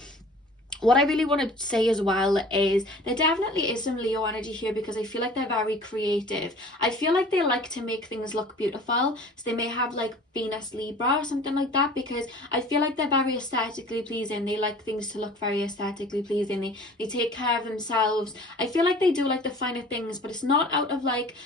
what I really want to say as well is there definitely is some Leo energy here, because I feel like they're very creative. I feel like they like to make things look beautiful, so they may have like Venus Libra or something like that, because I feel like they're very aesthetically pleasing. They like things to look very aesthetically pleasing. They take care of themselves. I feel like they do like the finer things, but it's not out of like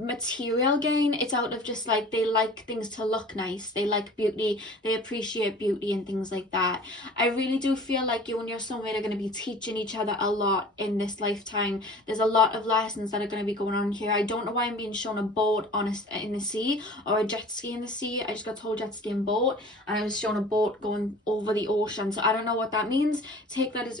material gain. It's out of just like they like things to look nice, they like beauty, they appreciate beauty and things like that. I really do feel like you and your soulmate are going to be teaching each other a lot in this lifetime. There's a lot of lessons that are going to be going on here. I don't know why I'm being shown a boat in the sea, or a jet ski in the sea. I just got told jet ski and boat, and I was shown a boat going over the ocean, so I don't know what that means. Take that as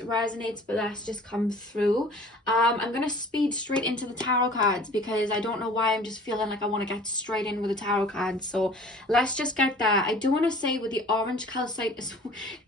it resonates, but that's just come through. I'm going to speed straight into the tarot cards, because I don't know why I'm just feeling like I want to get straight in with the tarot cards. So let's just get there. I do want to say with the orange calcite is,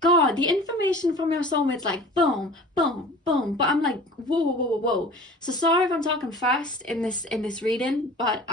God, the information from your soulmate's like boom, boom, boom. But I'm like, whoa, whoa, whoa, whoa. So sorry if I'm talking fast in this reading, but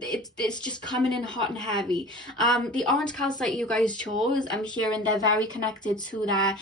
it's just coming in hot and heavy. The orange calcite you guys chose, I'm hearing they're very connected to their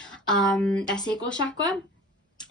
sacral chakra.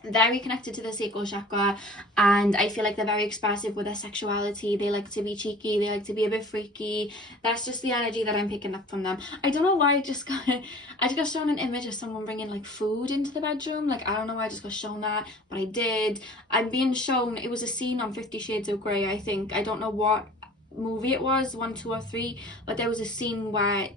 Very connected to the sacral chakra, and I feel like they're very expressive with their sexuality. They like to be cheeky, they like to be a bit freaky. That's just the energy that I'm picking up from them. I don't know why I just got shown an image of someone bringing like food into the bedroom. Like, I don't know why I just got shown that, but I did. I'm being shown, it was a scene on 50 Shades of Grey, I think. I don't know what movie it was, 1, 2 or 3, but there was a scene where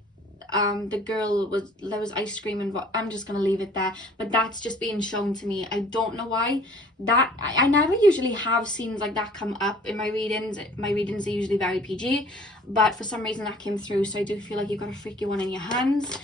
there was ice cream involved. I'm just gonna leave it there, but that's just being shown to me. I don't know why. That I never usually have scenes like that come up in my readings. My readings are usually very PG, but for some reason that came through, so I do feel like you've got a freaky one in your hands.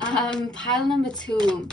Pile number 2.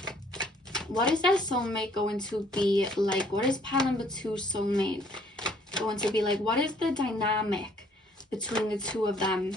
What is their soulmate going to be like? What is pile number 2 soulmate going to be like? What is the dynamic between the two of them?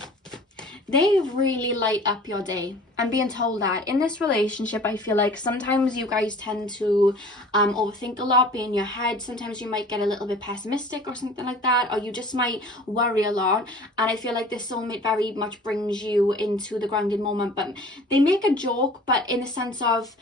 They really light up your day. I'm being told that in this relationship, I feel like sometimes you guys tend to overthink a lot, be in your head. Sometimes you might get a little bit pessimistic or something like that, or you just might worry a lot. And I feel like this soulmate very much brings you into the grounded moment. But they make a joke, but in the sense of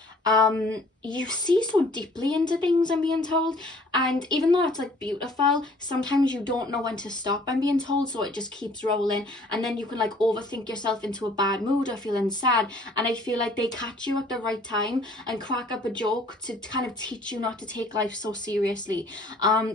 you see so deeply into things, I'm being told. And even though it's like beautiful, sometimes you don't know when to stop, I'm being told, so it just keeps rolling, and then you can like overthink yourself into a bad mood or feeling sad. And I feel like they catch you at the right time and crack up a joke to kind of teach you not to take life so seriously.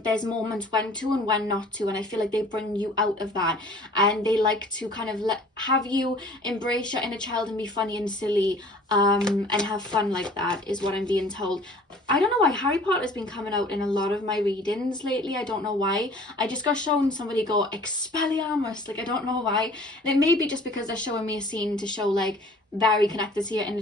There's moments when to and when not to, and I feel like they bring you out of that, and they like to kind of have you embrace your inner child and be funny and silly, and have fun like that, is what I'm being told. I don't know why Harry Potter has been coming out in a lot of my readings lately. I don't know why. I just got shown somebody go Expelliarmus, like I don't know why. And it may be just because they're showing me a scene to show like very connected to your inner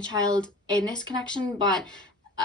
child in this connection, but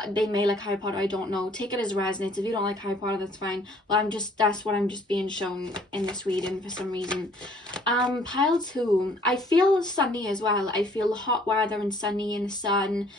they may like Harry Potter, I don't know. Take it as resonates. If you don't like Harry Potter, that's fine. But that's what I'm just being shown in this reading for some reason. Pile 2. I feel sunny as well. I feel hot weather and sunny in the sun.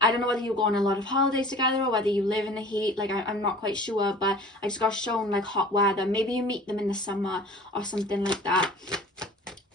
I don't know whether you go on a lot of holidays together or whether you live in the heat. Like, I'm not quite sure, but I just got shown like hot weather. Maybe you meet them in the summer or something like that.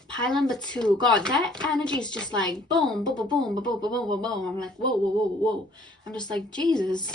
Pile number 2. God, their energy is just like boom, boom, boom, boom, boom, boom, boom, boom, boom. I'm like, whoa, whoa, whoa, whoa. I'm just like, Jesus.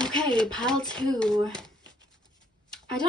Okay, pile 2. I've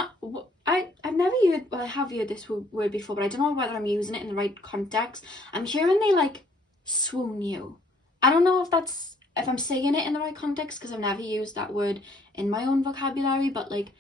never used, well, I have used this word before, but I don't know whether I'm using it in the right context. I'm hearing they like swoon you. I don't know if I'm saying it in the right context, because I've never used that word in my own vocabulary, but like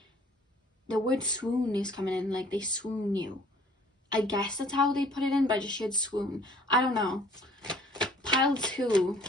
the word swoon is coming in, like they swoon you. I guess that's how they put it in, but I just heard swoon. I don't know. Pile 2.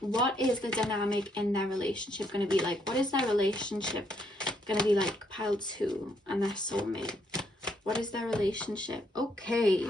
What is the dynamic in their relationship going to be like? What is their relationship going to be like? Pile 2 and their soulmate. What is their relationship? Okay.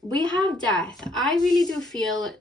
We have death. I really do feel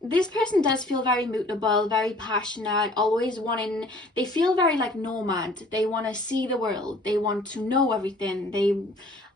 this person does feel very mutable, very passionate, always wanting, they feel very like nomad. They want to see the world. They want to know everything. They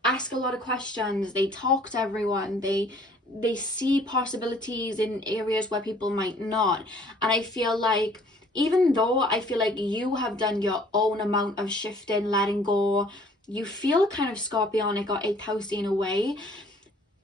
ask a lot of questions. They talk to everyone. They see possibilities in areas where people might not. And I feel like, even though I feel like you have done your own amount of shifting, letting go, you feel kind of scorpionic or 8th housey in a way.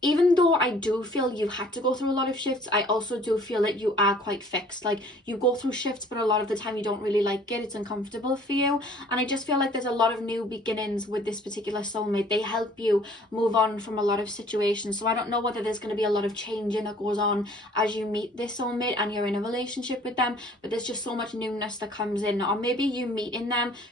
Even though I do feel you've had to go through a lot of shifts, I also do feel that you are quite fixed. Like, you go through shifts, but a lot of the time you don't really like it. It's uncomfortable for you. And I just feel like there's a lot of new beginnings with this particular soulmate. They help you move on from a lot of situations. So I don't know whether there's going to be a lot of changing that goes on as you meet this soulmate and you're in a relationship with them. But there's just so much newness that comes in. Or maybe you meeting them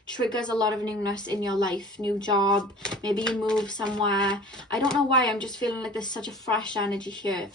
triggers a lot of newness in your life. New job. Maybe you move somewhere. I don't know why. I'm just feeling like there's such a fresh energy here.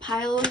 Pile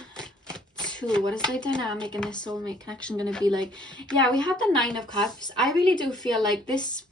2. What is the dynamic in this soulmate connection going to be like? Yeah, we have the 9 of Cups. I really do feel like this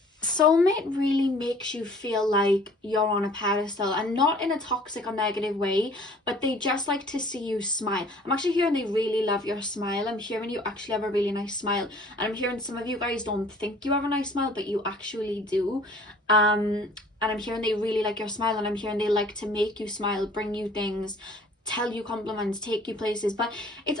soulmate really makes you feel like you're on a pedestal, and not in a toxic or negative way, but they just like to see you smile. I'm actually hearing they really love your smile. I'm hearing you actually have a really nice smile, and I'm hearing some of you guys don't think you have a nice smile, but you actually do. And I'm hearing they really like your smile, and I'm hearing they like to make you smile, bring you things, tell you compliments, take you places. But it's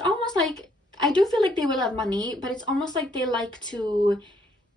almost like, I do feel like they will have money, but it's almost like they like to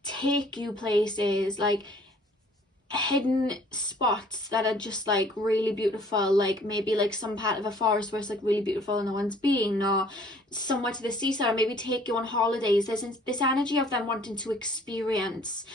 take you places, like hidden spots that are just like really beautiful, like maybe like some part of a forest where it's like really beautiful and no one's been, or somewhere to the seaside, or maybe take you on holidays. There's this energy of them wanting to experience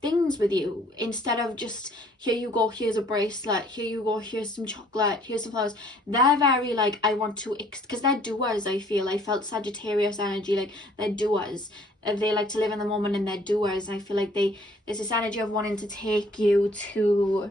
things with you, instead of just, here you go, here's a bracelet, here you go, here's some chocolate, here's some flowers. They're very like, I want to, because they're doers. I felt Sagittarius energy, like they're doers. They like to live in the moment, and they're doers. And I feel like there's this energy of wanting to take you to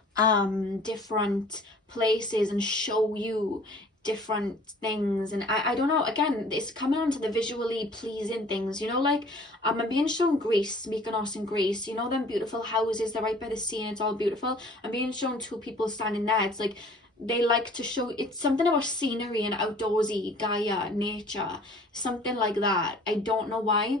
different places and show you different things. And I don't know, again, it's coming on to the visually pleasing things, you know, like I'm being shown Greece, Mykonos in Greece, you know, them beautiful houses, they're right by the sea and it's all beautiful. I'm being shown two people standing there. It's like they like to show, it's something about scenery and outdoorsy, Gaia, nature, something like that. I don't know why,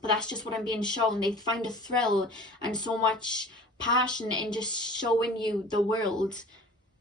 but that's just what I'm being shown. They find a thrill and so much passion in just showing you the world,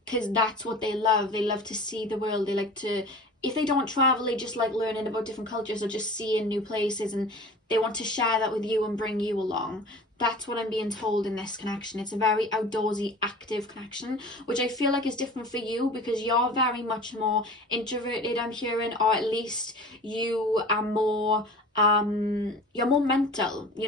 because that's what they love. They love to see the world. They like to, if they don't travel, they just like learning about different cultures or just seeing new places, and they want to share that with you and bring you along. That's what I'm being told in this connection. It's a very outdoorsy, active connection, which I feel like is different for you, because you're very much more introverted, I'm hearing, or at least you are more you're more mental, you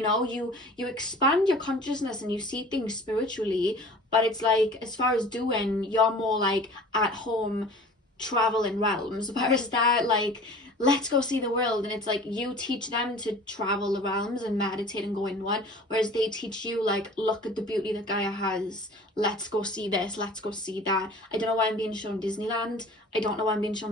know, you expand your consciousness and you see things spiritually, but it's like, as far as doing, you're more like at home traveling realms, whereas they're like, let's go see the world. And it's like you teach them to travel the realms and meditate and go inward, whereas they teach you like, look at the beauty that Gaia has, let's go see this, let's go see that. I don't know why I'm being shown Disneyland, I don't know why I'm being shown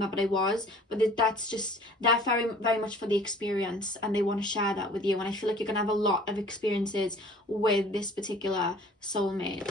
that, but I was. But that's just, they're very, very much for the experience, and they want to share that with you. And I feel like you're gonna have a lot of experiences with this particular soulmate.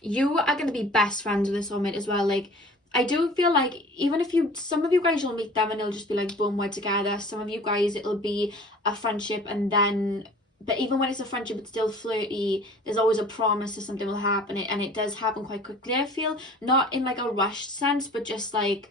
You are gonna be best friends with this soulmate as well. Like, I do feel like, even if you, some of you guys, you'll meet them and it'll just be like, boom, we're together. Some of you guys, it'll be a friendship, and then, but even when it's a friendship, it's still flirty. There's always a promise that something will happen, and it does happen quite quickly, I feel. Not in like a rushed sense, but just like,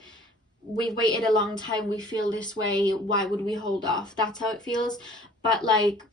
we've waited a long time, we feel this way, why would we hold off? That's how it feels. But like,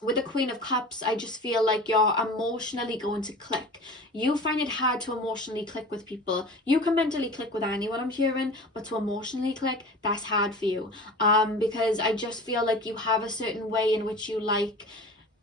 with the Queen of Cups, I just feel like you're emotionally going to click. You find it hard to emotionally click with people. You can mentally click with anyone, I'm hearing, but to emotionally click, that's hard for you. Because I just feel like you have a certain way in which you like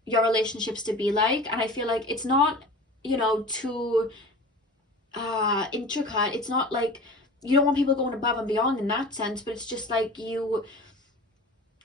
your relationships to be like, and I feel like it's not, you know, too intricate. It's not like, you don't want people going above and beyond in that sense, but it's just like you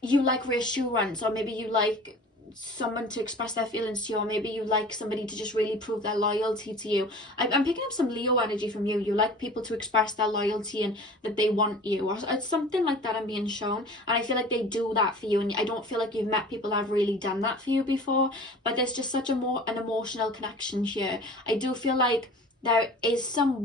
like reassurance, or maybe you like someone to express their feelings to you, or maybe you like somebody to just really prove their loyalty to you. I'm picking up some Leo energy from you. You like people to express their loyalty and that they want you, or it's something like that I'm being shown, and I feel like they do that for you. And I don't feel like you've met people that have really done that for you before, but there's just such an emotional connection here. I do feel like there is some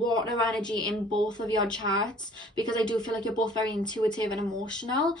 water energy in both of your charts, because I do feel like you're both very intuitive and emotional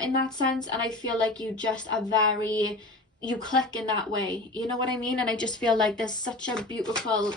in that sense, and I feel like you just are very, you click in that way, you know what I mean? And I just feel like there's such a beautiful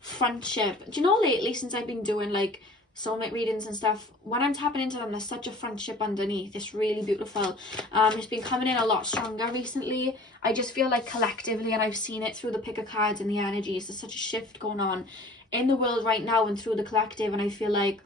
friendship. Do you know, lately, since I've been doing like soulmate readings and stuff, when I'm tapping into them, there's such a friendship underneath. It's really beautiful. It's been coming in a lot stronger recently. I just feel like collectively, and I've seen it through the pick of cards and the energies, there's such a shift going on in the world right now and through the collective, and I feel like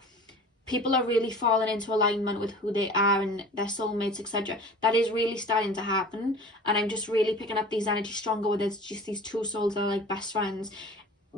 people are really falling into alignment with who they are and their soulmates, etc. That is really starting to happen, and I'm just really picking up these energies stronger, where there's just these two souls that are like best friends.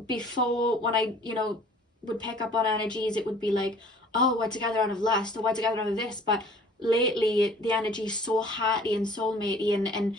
Before, when I, you know, would pick up on energies, it would be like, oh, we're together out of lust, or we're together out of this. But lately, the energy is so hearty and soulmatey, and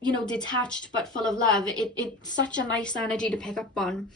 you know, detached but full of love. It's such a nice energy to pick up on.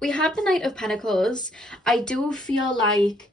We have the Knight of Pentacles. I do feel like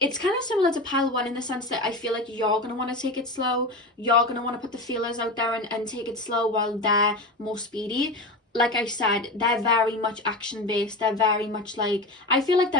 it's kind of similar to pile one in the sense that I feel like you're going to want to take it slow. You're going to want to put the feelers out there and take it slow while they're more speedy. Like I said, they're very much action based. They're very much like, I feel like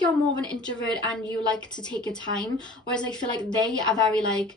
you're more of an introvert and you like to take your time. Whereas I feel like they are very like,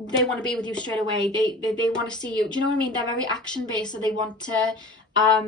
they want to be with you straight away. They want to see you. Do you know what I mean? They're very action based, so they want to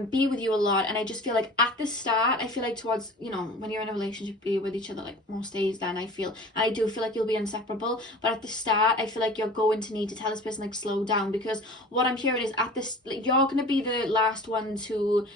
be with you a lot. And I just feel like at the start, I feel like towards, you know, when you're in a relationship, you're with each other like most days, then I do feel like you'll be inseparable. But at the start, I feel like you're going to need to tell this person like slow down, because what I'm hearing is at this, like, you're going to be the last one to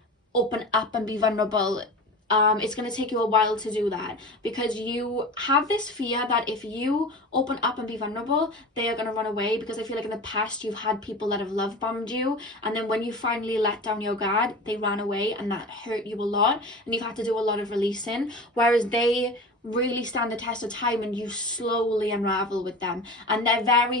open up and be vulnerable. It's going to take you a while to do that, because you have this fear that if you open up and be vulnerable, they are going to run away. Because I feel like in the past you've had people that have love bombed you, and then when you finally let down your guard, they ran away, and that hurt you a lot, and you've had to do a lot of releasing. Whereas they really stand the test of time, and you slowly unravel with them, and they're very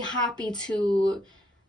happy to.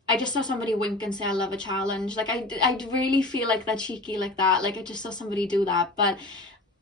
I just saw somebody wink and say I love a challenge. Like I really feel like they're cheeky like that. Like I just saw somebody do that, but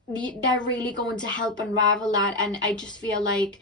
they're really going to help unravel that. And I just feel like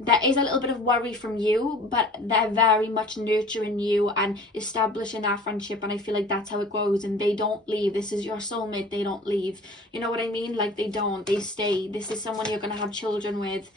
there is a little bit of worry from you, but they're very much nurturing you and establishing that friendship. And I feel like that's how it grows, and they don't leave. This is your soulmate. They don't leave. You know what I mean? Like they don't. They stay. This is someone you're going to have children with.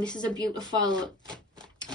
This is a beautiful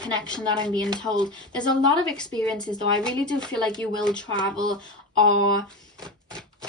connection that I'm being told. There's a lot of experiences though. I really do feel like you will travel, or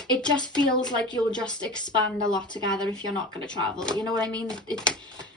it just feels like you'll just expand a lot together if you're not going to travel. You know what I mean?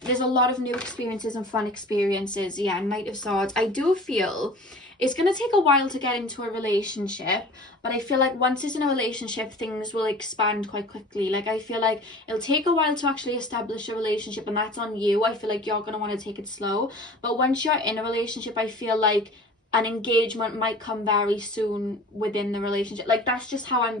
There's a lot of new experiences and fun experiences. Yeah, Knight of Swords. I do feel it's going to take a while to get into a relationship, but I feel like once it's in a relationship, things will expand quite quickly. Like I feel like it'll take a while to actually establish a relationship, and that's on you. I feel like you're going to want to take it slow, but once you're in a relationship, I feel like an engagement might come very soon within the relationship. Like that's just how I'm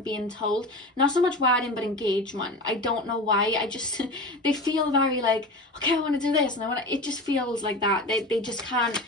being told. Not so much wedding, but engagement. I don't know why. I just they feel very like, okay, I want to do this, and I want to, it just feels like that. They just can't.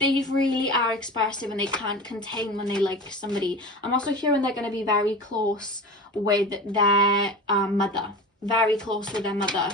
They really are expressive, and they can't contain when they like somebody. I'm also hearing they're going to be very close with their mother. Very close with their mother.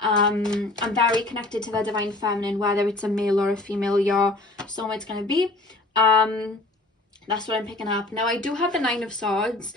I'm very connected to their divine feminine, whether it's a male or a female, your soulmate's going to be. That's what I'm picking up. Now I do have the Nine of Swords.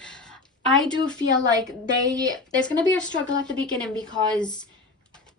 I do feel like there's going to be a struggle at the beginning, because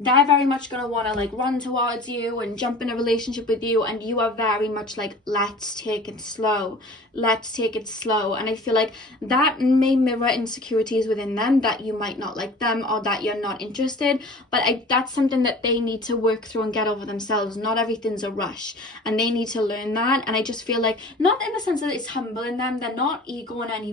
they're very much going to want to like run towards you and jump in a relationship with you, and you are very much like, let's take it slow, let's take it slow. And I feel like that may mirror insecurities within them, that you might not like them, or that you're not interested, but that's something that they need to work through and get over themselves. Not everything's a rush, and they need to learn that. And I just feel like, not in the sense that it's humbling them, they're not ego in any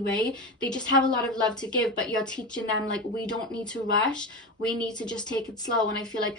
way, they just have a lot of love to give, but you're teaching them like, we don't need to rush, we need to just take it slow. And I feel like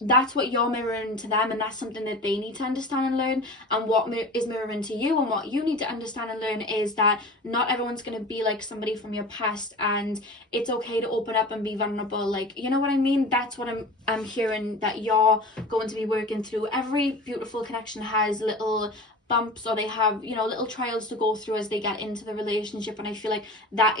that's what you're mirroring to them, and that's something that they need to understand and learn. And what is mirroring to you, and what you need to understand and learn, is that not everyone's going to be like somebody from your past, and it's okay to open up and be vulnerable. Like, you know what I mean? That's what I'm hearing that you're going to be working through. Every beautiful connection has little bumps, or they have, you know, little trials to go through as they get into the relationship, and I feel like that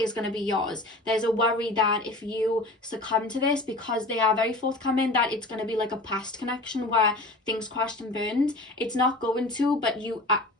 is going to be yours. There's a worry that if you succumb to this, because they are very forthcoming, that it's going to be like a past connection where things crashed and burned. It's not going to, but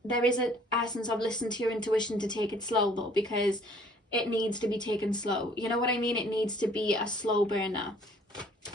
there is an essence of listen to your intuition to take it slow though, because it needs to be taken slow. You know what I mean? It needs to be a slow burner.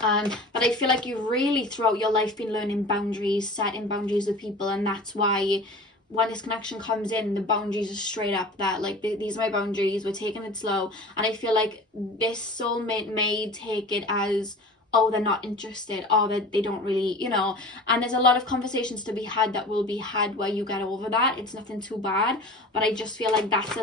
But I feel like you've really throughout your life been learning boundaries, setting boundaries with people, and that's why when this connection comes in, the boundaries are straight up that like, these are my boundaries, we're taking it slow. And I feel like this soulmate may take it as, oh, they're not interested, or that they don't really, you know. And there's a lot of conversations to be had that will be had where you get over that. It's nothing too bad, but I just feel like that's a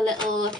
little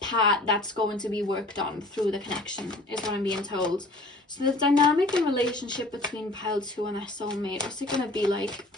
part that's going to be worked on through the connection, is what I'm being told. So the dynamic and relationship between pile 2 and their soulmate, what's it going to be like?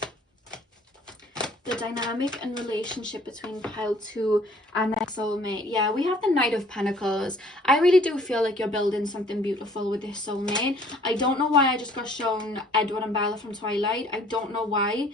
The dynamic and relationship between pile 2 and their soulmate. Yeah, we have the Knight of Pentacles. I really do feel like you're building something beautiful with this soulmate. I don't know why I just got shown Edward and Bella from Twilight. I don't know why.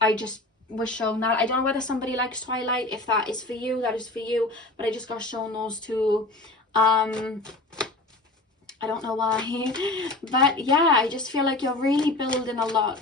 I just was shown that. I don't know whether somebody likes Twilight. If that is for you, that is for you. But I just got shown those two. I don't know why. But yeah, I just feel like you're really building a lot.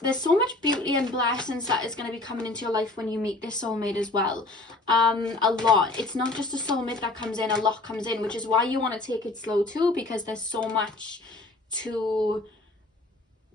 There's so much beauty and blessings that is going to be coming into your life when you meet this soulmate as well. A lot. It's not just a soulmate that comes in, a lot comes in, which is why you want to take it slow too, because there's so much to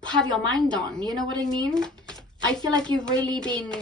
have your mind on, you know what I mean? I feel like you've really been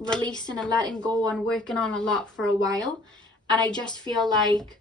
releasing and letting go and working on a lot for a while, and I just feel like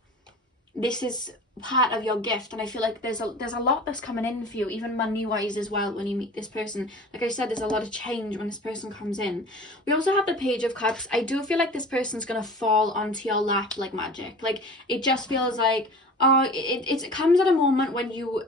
this is part of your gift, and I feel like there's a lot that's coming in for you, even money wise as well, when you meet this person. Like I said, there's a lot of change when this person comes in. We also have the Page of Cups. I do feel like this person's gonna fall onto your lap like magic. Like, it just feels like, oh, it comes at a moment when you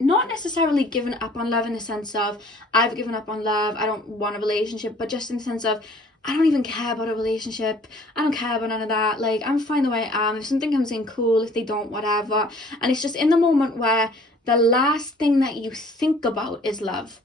not necessarily given up on love, in the sense of I've given up on love, I don't want a relationship, but just in the sense of I don't even care about a relationship. I don't care about none of that. Like, I'm fine the way I am. If something comes in, cool. If they don't, whatever. And it's just in the moment where the last thing that you think about is love.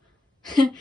And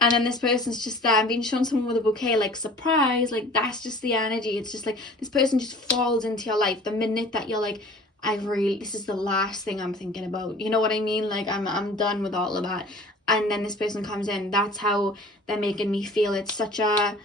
then this person's just there and being shown someone with a bouquet, like, surprise. Like, that's just the energy. It's just like this person just falls into your life the minute that you're like, this is the last thing I'm thinking about. You know what I mean? Like, I'm done with all of that. And then this person comes in. That's how they're making me feel. It's such a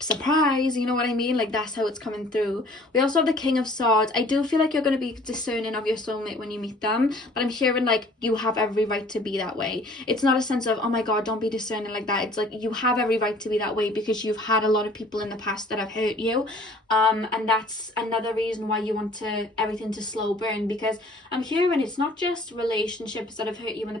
surprise, you know what I mean? Like, that's how it's coming through. We also have the King of Swords. I do feel like you're going to be discerning of your soulmate when you meet them, but I'm hearing like you have every right to be that way. It's not a sense of, oh my god, don't be discerning like that. It's like you have every right to be that way because you've had a lot of people in the past that have hurt you, and that's another reason why you want everything to slow burn, because I'm hearing it's not just relationships that have hurt you in the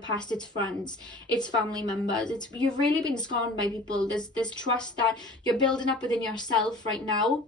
past, it's friends, it's family members, you've really been scorned by people. There's trust that you're building up within yourself right now,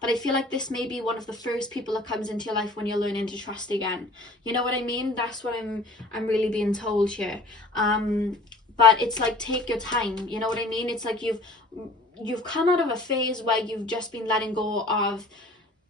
but I feel like this may be one of the first people that comes into your life when you're learning to trust again. You know what I mean? That's what I'm really being told here. But it's like, take your time, you know what I mean? It's like you've come out of a phase where you've just been letting go of,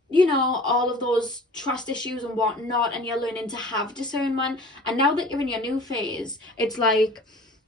you know, all of those trust issues and whatnot, and you're learning to have discernment. And now that you're in your new phase, it's like,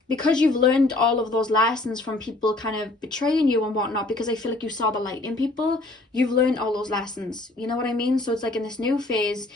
because you've learned all of those lessons from people kind of betraying you and whatnot, because I feel like you saw the light in people, you've learned all those lessons, you know what I mean? So it's like in this new phase,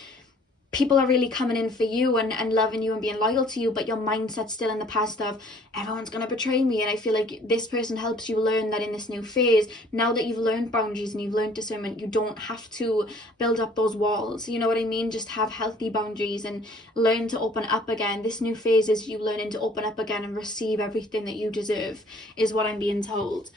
people are really coming in for you and loving you and being loyal to you, but your mindset's still in the past of everyone's gonna betray me. And I feel like this person helps you learn that in this new phase, now that you've learned boundaries and you've learned discernment, you don't have to build up those walls, you know what I mean? Just have healthy boundaries and learn to open up again. This new phase is you learning to open up again and receive everything that you deserve, is what I'm being told.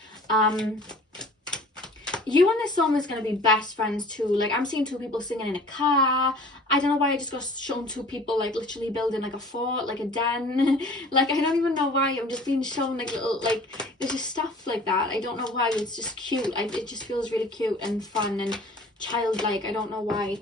You and this soulmate is going to be best friends too. Like, I'm seeing two people singing in a car. I don't know why I just got shown two people like literally building like a fort, like a den. Like, I don't even know why. I'm just being shown like little, like, there's just stuff like that. I don't know why. It's just cute. It just feels really cute and fun and childlike. I don't know why.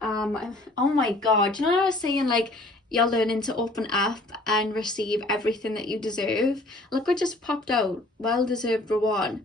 Oh my god. Do you know what I was saying? Like, you're learning to open up and receive everything that you deserve. Look what just popped out. Well-deserved reward.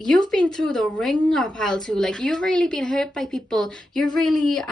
You've been through the ringer, pal, too. Like, you've really been hurt by people. You've really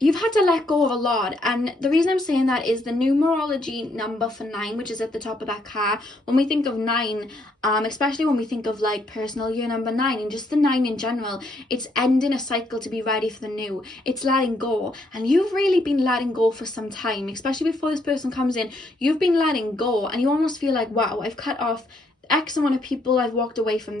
you've had to let go of a lot. And the reason I'm saying that is the numerology number for 9, which is at the top of that card. When we think of 9, especially when we think of like personal year number 9 and just the 9 in general, it's ending a cycle to be ready for the new. It's letting go. And you've really been letting go for some time, especially before this person comes in. You've been letting go and you almost feel like, wow, I've cut off X amount of people, I've walked away from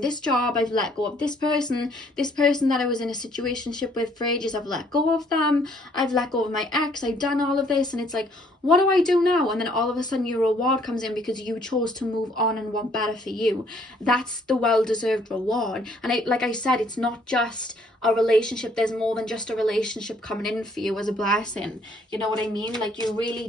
this job, I've let go of this person that I was in a situationship with for ages, I've let go of them, I've let go of my ex, I've done all of this, and it's like, what do I do now? And then all of a sudden your reward comes in because you chose to move on and want better for you. That's the well-deserved reward. And like I said, it's not just a relationship, there's more than just a relationship coming in for you as a blessing. You know what I mean? Like, you really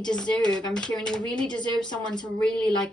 deserve, I'm hearing you really deserve someone to really like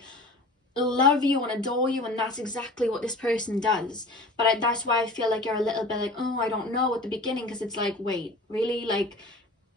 love you and adore you, and that's exactly what this person does. But that's why I feel like you're a little bit like, oh, I don't know at the beginning, because it's like, wait, really? Like,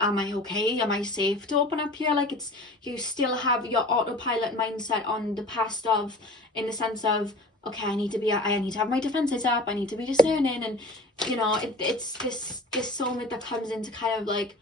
am I okay? Am I safe to open up here? Like, it's, you still have your autopilot mindset on the past of, in the sense of, okay, I need to have my defenses up, I need to be discerning, and you know, it's this soulmate that comes in to kind of like,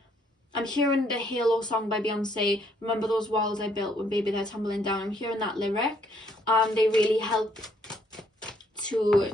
I'm hearing the Halo song by Beyonce, remember those walls I built when baby they're tumbling down. I'm hearing that lyric. They really help to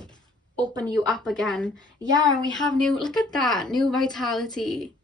open you up again. Yeah, and we have new, look at that, new vitality.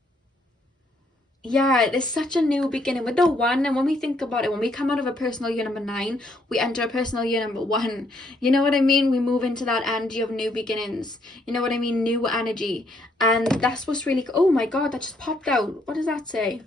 Yeah, there's such a new beginning with the one. And when we think about it, when we come out of a personal year number 9, we enter a personal year number 1. You know what I mean? We move into that energy of new beginnings. You know what I mean? New energy. And that's what's really, oh my God, that just popped out. What does that say?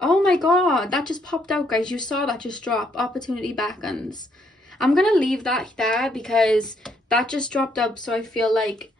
Oh my God, that just popped out, guys. You saw that just drop. Opportunity beckons. I'm gonna leave that there because that just dropped up, so I feel like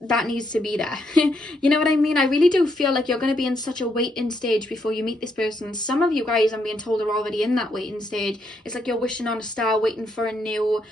that needs to be there. You know what I mean? I really do feel like you're going to be in such a waiting stage before you meet this person. Some of you guys, I'm being told, are already in that waiting stage. It's like you're wishing on a star, waiting for a new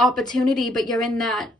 opportunity, but you're in that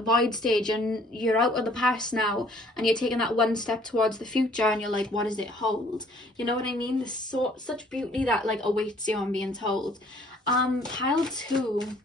void stage, and you're out of the past now, and you're taking that one step towards the future, and you're like, what does it hold? You know what I mean? There's such beauty that like awaits you, I'm being told. Pile 2.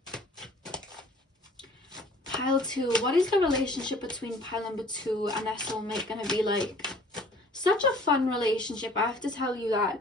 Pile 2, what is the relationship between pile number 2 and their soulmate going to be like? Such a fun relationship, I have to tell you that.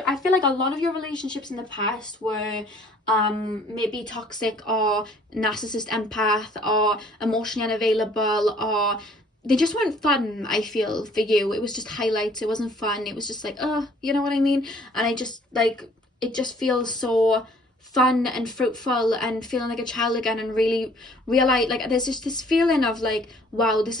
I feel like a lot of your relationships in the past were maybe toxic or narcissist empath or emotionally unavailable, or they just weren't fun. I feel for you it was just highlights, it wasn't fun, it was just like, oh, you know what I mean? And I just like, it just feels so fun and fruitful and feeling like a child again, and really realize like there's just this feeling of like, wow, this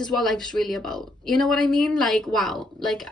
is what life's really about. You know what I mean? Like, wow, like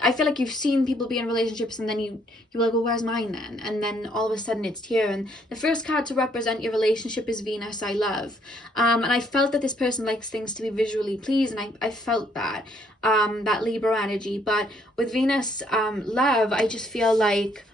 I feel like you've seen people be in relationships and then you're like, well, where's mine then? And then all of a sudden it's here. And the first card to represent your relationship is Venus, I love. And I felt that this person likes things to be visually pleased, and I felt that Libra energy. But with Venus love, I just feel like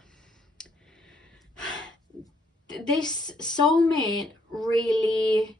this soulmate really,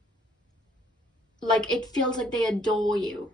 like, it feels like they adore you.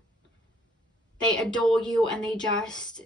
They adore you, and it just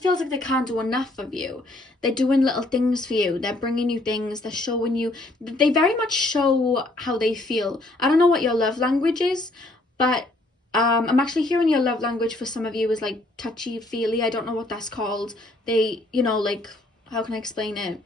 feels like they can't do enough of you. They're doing little things for you. They're bringing you things. They're showing you. They very much show how they feel. I don't know what your love language is, but I'm actually hearing your love language for some of you is like touchy-feely. I don't know what that's called. They, you know, like, how can I explain it?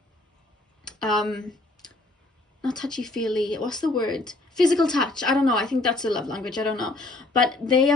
Not touchy-feely, what's the word? Physical touch, I don't know, I think that's a love language, I don't know. But they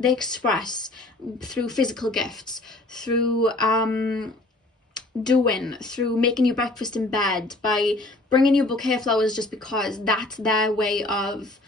express through physical gifts, through through making you breakfast in bed, by bringing you a bouquet of flowers just because that's their way of,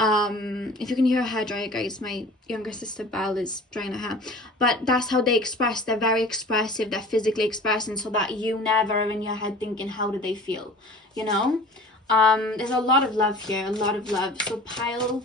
if you can hear a hairdryer, guys, my younger sister Belle is drying her hair, but that's how they express. They're very expressive, they're physically expressing, so that you never are in your head thinking, how do they feel, you know? There's a lot of love here, a lot of love. So pile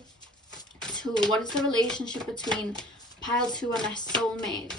2, what is the relationship between pile 2 and their soulmate?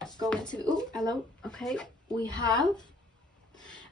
Let's go into, oh, hello, okay, we have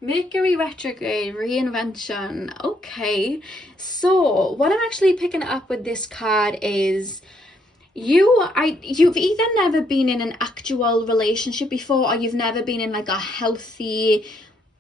Mercury retrograde, reinvention. Okay, so what I'm actually picking up with this card is you've either never been in an actual relationship before, or you've never been in like a healthy,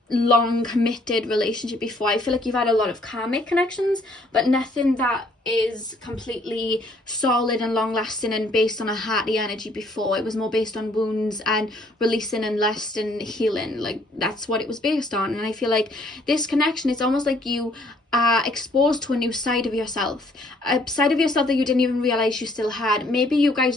long committed relationship before. I feel like you've had a lot of karmic connections, but nothing that is completely solid and long lasting and based on a hearty energy before. It was more based on wounds and releasing and lust and healing. Like, that's what it was based on. And I feel like this connection, it's almost like you are exposed to a new side of yourself, a side of yourself that you didn't even realize you still had. Maybe you guys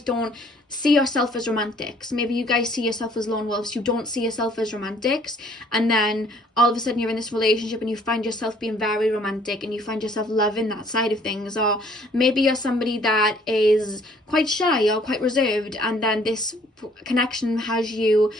don't see yourself as romantics. Maybe you guys see yourself as lone wolves. You don't see yourself as romantics, and then all of a sudden you're in this relationship and you find yourself being very romantic and you find yourself loving that side of things. Or maybe you're somebody that is quite shy or quite reserved, and then this connection has you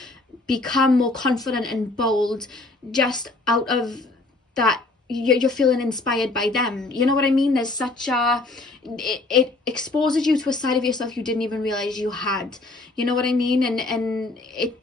become more confident and bold just out of that. You're feeling inspired by them. You know what I mean? There's such a, it exposes you to a side of yourself you didn't even realize you had. You know what I mean? And it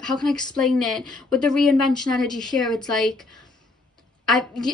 how can I explain it? With the reinvention energy here, it's like,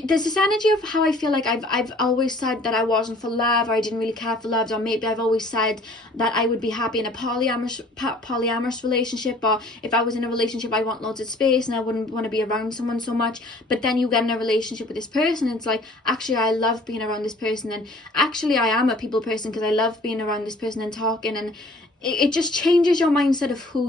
there's this energy of how I feel like I've always said that I wasn't for love, or I didn't really care for love, or maybe I've always said that I would be happy in a polyamorous relationship, or if I was in a relationship I want loads of space and I wouldn't want to be around someone so much. But then you get in a relationship with this person and it's like, actually I love being around this person, and actually I am a people person because I love being around this person and talking, and it just changes your mindset of who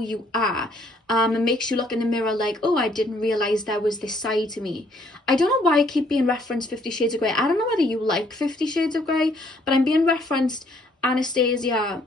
you are, and makes you look in the mirror like, oh, I didn't realize there was this side to me. I don't know why I keep being referenced 50 Shades of Grey. I don't know whether you like 50 Shades of Grey, but I'm being referenced Anastasia.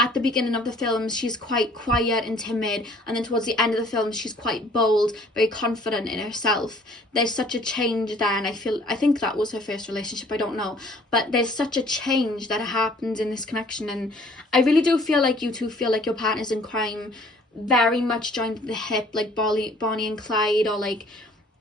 At the beginning of the film, she's quite quiet and timid, and then towards the end of the film, she's quite bold, very confident in herself. There's such a change there, and I think that was her first relationship, I don't know, but there's such a change that happens in this connection, and I really do feel like you two feel like your partners in crime, very much joined at the hip, like Bonnie and Clyde, or like,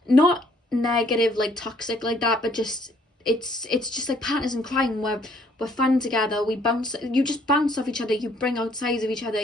not negative, like toxic like that, but just it's just like partners in crime where we're fun together, you just bounce off each other, you bring out sides of each other,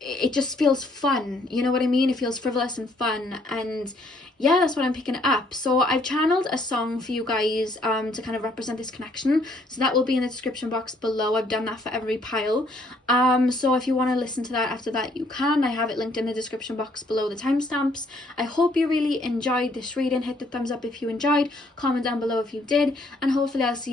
it just feels fun, you know what I mean? It feels frivolous and fun, and yeah, that's what I'm picking up. So I've channeled a song for you guys to kind of represent this connection, so that will be in the description box below. I've done that for every pile, so if you want to listen to that after that, you can. I have it linked in the description box below, the timestamps. I hope you really enjoyed this reading. Hit the thumbs up if you enjoyed, comment down below if you did, and hopefully I'll see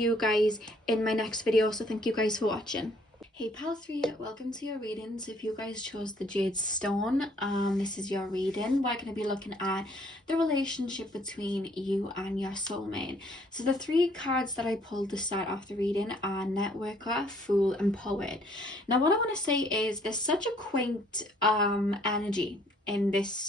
you guys in my next video. So thank you guys for watching. Hey pal 3, welcome to your reading. So if you guys chose the Jade Stone, this is your reading. We're going to be looking at the relationship between you and your soulmate. So the 3 cards that I pulled to start off the reading are Networker, Fool and Poet. Now what I want to say is there's such a quaint energy in this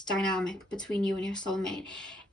dynamic between you and your soulmate.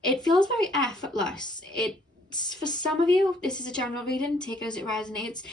It feels very effortless. It's, for some of you, this is a general reading, take it as it resonates.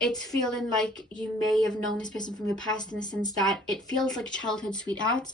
It's feeling like you may have known this person from your past, in the sense that it feels like childhood sweethearts.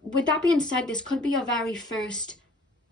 With that being said, this could be your very first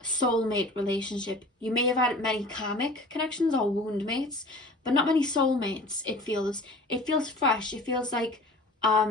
soulmate relationship. You may have had many karmic connections or wound mates, but not many soulmates. It feels fresh. It feels like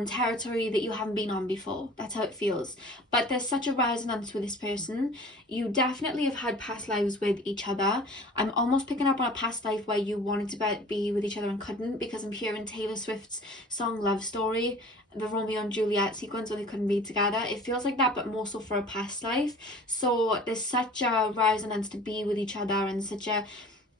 territory that you haven't been on before. That's how it feels. But there's such a resonance with this person. You definitely have had past lives with each other. I'm almost picking up on a past life where you wanted to be with each other and couldn't, because I'm hearing Taylor Swift's song Love Story, the Romeo and Juliet sequence where they couldn't be together. It feels like that, but more so for a past life. So there's such a resonance to be with each other, and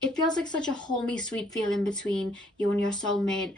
it feels like such a homey, sweet feeling between you and your soulmate.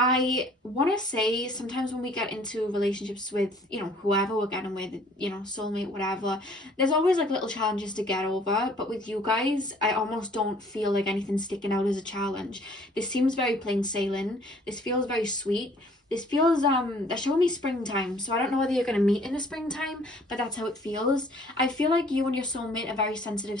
I want to say sometimes when we get into relationships with, you know, whoever we're getting with, you know, soulmate, whatever, there's always like little challenges to get over. But with you guys, I almost don't feel like anything's sticking out as a challenge. This seems very plain sailing. This feels very sweet. This feels, they're showing me springtime, so I don't know whether you're going to meet in the springtime, but that's how it feels. I feel like you and your soulmate are very sensitive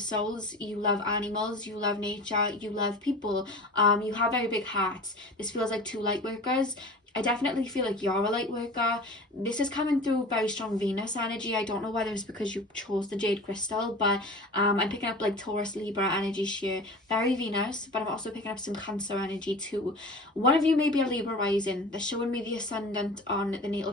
souls. You love animals, you love nature, you love people, you have very big hearts. This feels like 2 light workers. I definitely feel like you're a light worker. This is coming through very strong Venus energy. I don't know whether it's because you chose the jade crystal, but I'm picking up like Taurus, Libra energy here. Very Venus, but I'm also picking up some Cancer energy too. One of you may be a Libra rising. They're showing me the ascendant on the natal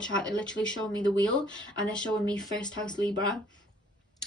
chart. They're literally showing me the wheel, and they're showing me first house Libra.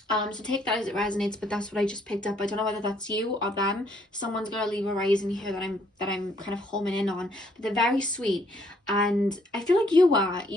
So take that as it resonates, but that's what I just picked up. I don't know whether that's you or them. Someone's got a Libra rising here that I'm kind of homing in on. But they're very sweet, and I feel like you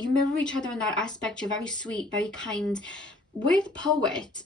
mirror each other in that aspect. You're very sweet, very kind. With Poet,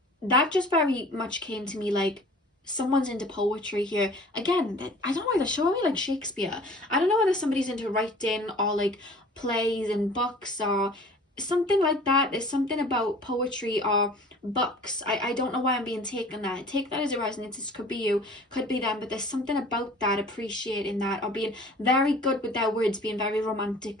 that just very much came to me like someone's into poetry here. Again, I don't know why they're showing me like Shakespeare. I don't know whether somebody's into writing or like plays and books or something like that. There's something about poetry or books. I don't know why I'm being taken that. Take that as it resonates. This could be you, could be them, but there's something about that, appreciating that, or being very good with their words, being very romantic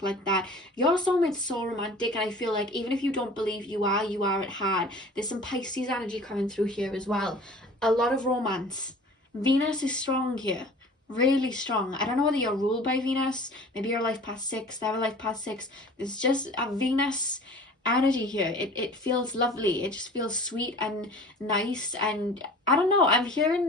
like that. Your soulmate's so romantic, and I feel like even if you don't believe you are at heart. There's some Pisces energy coming through here as well. A lot of romance. Venus is strong here. Really strong. I don't know whether you're ruled by Venus. Maybe you're life past 6, they're life past 6. There's just a Venus energy here. It feels lovely. It just feels sweet and nice, and I don't know, I'm hearing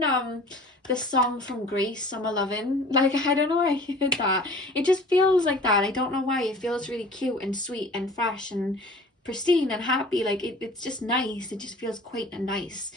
the song from Greece, Summer Lovin'. Like, I don't know why I heard that. It just feels like that. I don't know why. It feels really cute and sweet and fresh and pristine and happy. Like, it's just nice. It just feels quaint and nice.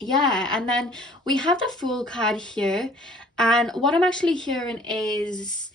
Yeah, and then we have the Fool card here, and what I'm actually hearing is,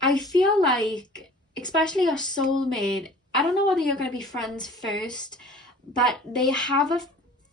I feel like, especially your soulmate, I don't know whether you're going to be friends first, but they have a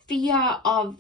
fear of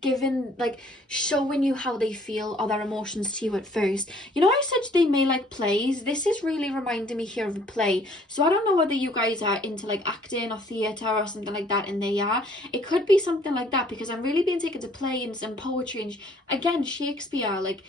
giving, like, showing you how they feel or their emotions to you at first. You know, I said they may like plays. This is really reminding me here of a play. So I don't know whether you guys are into like acting or theatre or something like that, and they are. It could be something like that, because I'm really being taken to plays and poetry and again, Shakespeare. Like,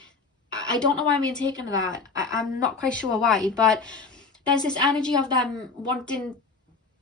I don't know why I'm being taken to that. I'm not quite sure why, but there's this energy of them wanting,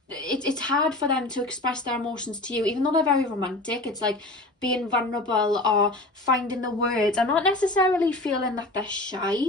it's hard for them to express their emotions to you, even though they're very romantic. It's like being vulnerable or finding the words. I'm not necessarily feeling that they're shy,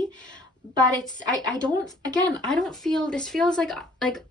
but it's, I don't feel, this feels like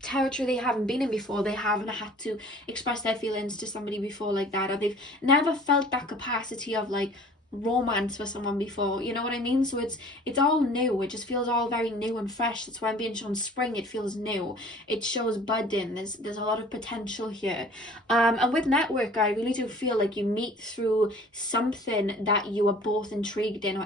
territory they haven't been in before. They haven't had to express their feelings to somebody before like that, or they've never felt that capacity of like romance for someone before, you know what I mean? So it's all new. It just feels all very new and fresh. That's why I'm being shown spring. It feels new. It shows budding. There's a lot of potential here. And with network, I really do feel like you meet through something that you are both intrigued in or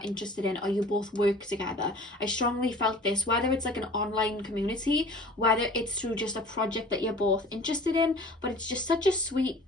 interested in, or you both work together. I strongly felt this, whether it's like an online community, whether it's through just a project that you're both interested in, but it's just such a sweet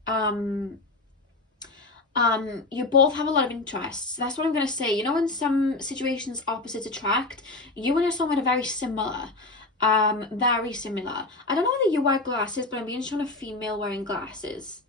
you both have a lot of interests. That's what I'm going to say. You know, in some situations opposites attract, you and your soulmate are very similar. Very similar. I don't know whether you wear glasses, but I'm being shown a female wearing glasses.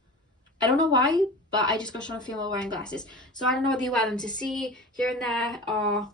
I don't know why, but I just got shown a female wearing glasses. So I don't know whether you wear them to see here and there, or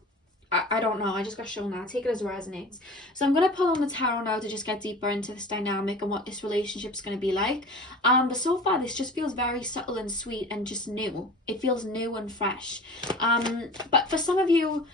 I don't know. I just got shown that. Take it as it resonates. So I'm going to pull on the tarot now to just get deeper into this dynamic and what this relationship is going to be like. But so far this just feels very subtle and sweet and just new. It feels new and fresh. But for some of you,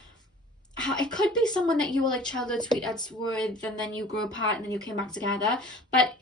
it could be someone that you were like childhood sweethearts with, and then you grew apart and then you came back together. But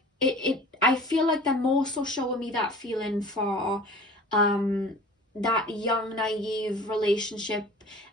I feel like they're more so showing me that feeling for that young naive relationship.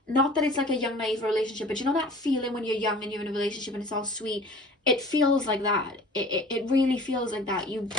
Not that it's like a young naive relationship, but you know that feeling when you're young and you're in a relationship and it's all sweet. It feels like that. It really feels like that. You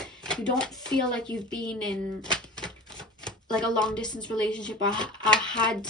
don't feel like you've been in like a long distance relationship or had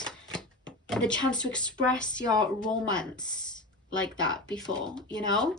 the chance to express your romance like that before, you know?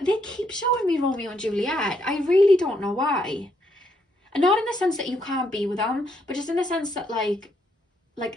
They keep showing me Romeo and Juliet. I really don't know why. And not in the sense that you can't be with them, but just in the sense that like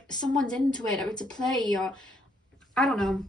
someone's into it, or it's a play, or I don't know.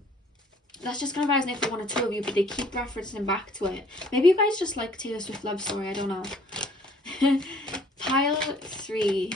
That's just gonna resonate for one or two of you, but they keep referencing back to it. Maybe you guys just like Taylor Swift love story, I don't know. Pile 3.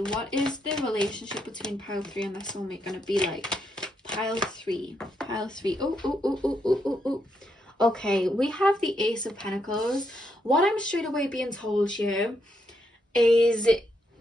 What is the relationship between pile 3 and their soulmate gonna be like? Pile 3. Oh. Okay, we have the Ace of Pentacles. What I'm straight away being told here is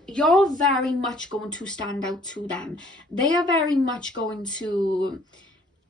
you're very much going to stand out to them. They are very much going to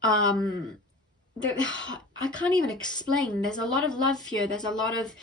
I can't even explain. There's a lot of love here. There's a lot of,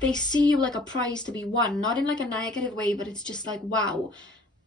they see you like a prize to be won, not in like a negative way, but it's just like, wow,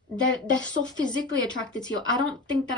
they're so physically attracted to you. I don't think that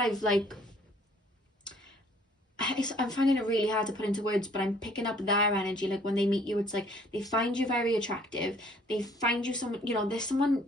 I'm finding it really hard to put into words, but I'm picking up their energy. Like when they meet you, it's like they find you very attractive. They find you someone, you know, there's someone,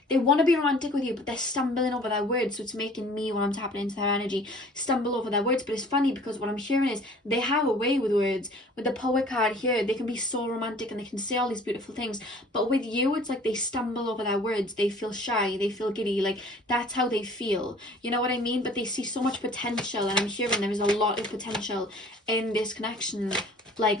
they want to be romantic with you, but they're stumbling over their words. So it's making me, when I'm tapping into their energy, stumble over their words. But it's funny because what I'm hearing is they have a way with words. With the poet card here, they can be so romantic and they can say all these beautiful things. But with you, it's like they stumble over their words. They feel shy. They feel giddy. Like that's how they feel. You know what I mean? But they see so much potential. And I'm hearing there is a lot of potential in this connection, like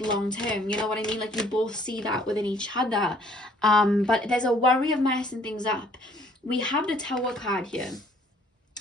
long term, you know what I mean? Like you both see that within each other, but there's a worry of messing things up. We have the Tower card here,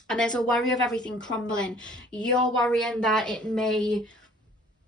and there's a worry of everything crumbling. You're worrying that it may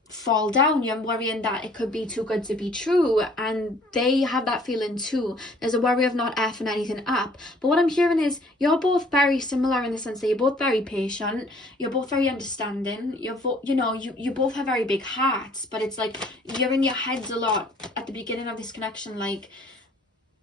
fall down. You're worrying that it could be too good to be true, and they have that feeling too. There's a worry of not effing anything up. But what I'm hearing is you're both very similar in the sense that you're both very patient, you're both very understanding, you both have very big hearts, but it's like you're in your heads a lot at the beginning of this connection, like,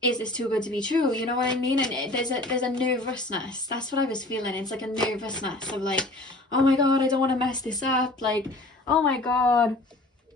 is this too good to be true? You know what I mean? And there's a nervousness. That's what I was feeling. It's like a nervousness of like, oh my god, I don't want to mess this up, like, oh my god,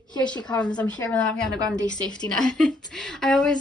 here she comes. I'm hearing Ariana Grande's Safety Net.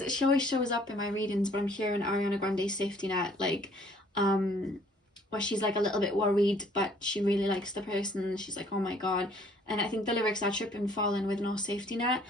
She always shows up in my readings, but I'm hearing Ariana Grande's Safety Net, like, where she's like a little bit worried, but she really likes the person. She's like, oh my god. And I think the lyrics are trip and falling with no safety net.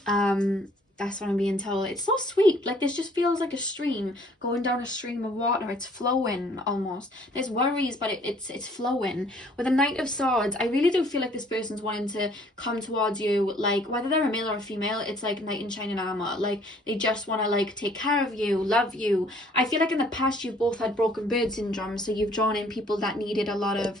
That's what I'm being told. It's so sweet. Like, this just feels like a stream going down a stream of water. It's flowing almost. There's worries, but it's flowing. With the Knight of Swords, I really do feel like this person's wanting to come towards you, like, whether they're a male or a female, it's like knight in shining armor. Like, they just want to, like, take care of you, love you. I feel like in the past you've both had broken bird syndrome, so you've drawn in people that needed a lot of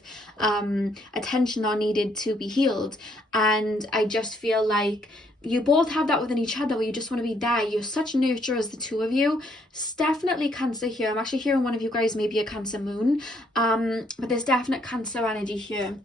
attention or needed to be healed. And I just feel like you both have that within each other, where you just want to be there. You're such nurturers, the two of you. It's definitely Cancer here. I'm actually hearing one of you guys may be a Cancer moon, but there's definite Cancer energy here.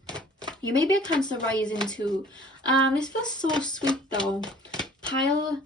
You may be a Cancer rising too. This feels so sweet though. Pile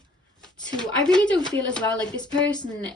2. I really do feel as well like this person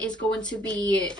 is going to be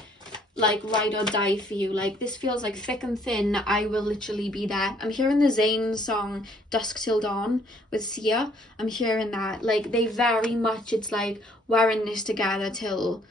like ride or die for you. Like, this feels like thick and thin. I will literally be there. I'm hearing the Zayn song Dusk Till Dawn with Sia. I'm hearing that. Like, they very much, it's like, we're in this together till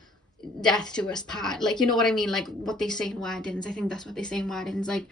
death do us part. Like, you know what I mean? Like what they say in weddings. I think that's what they say in weddings. Like,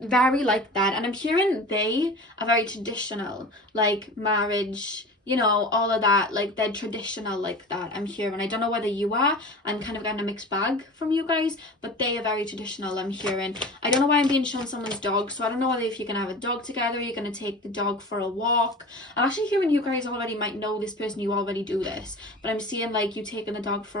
very like that. And I'm hearing they are very traditional, like marriage, you know, all of that. Like, they're traditional like that. I'm hearing. I don't know whether you are. I'm kind of getting a mixed bag from you guys, but they are very traditional. I'm hearing. I don't know why I'm being shown someone's dog, so I don't know whether if you're gonna have a dog together, you're gonna take the dog for a walk. I'm actually hearing you guys already might know this person. You already do this, but I'm seeing like you taking the dog for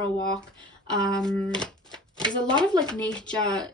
a walk. There's a lot of like nature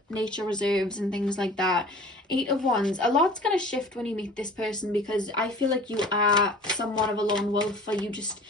reserves and things like that. 8 of Wands. A lot's going to shift when you meet this person, because I feel like you are somewhat of a lone wolf, or you just,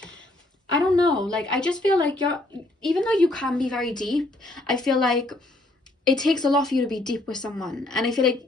I don't know, like, I just feel like you're, even though you can be very deep, I feel like it takes a lot for you to be deep with someone. And I feel like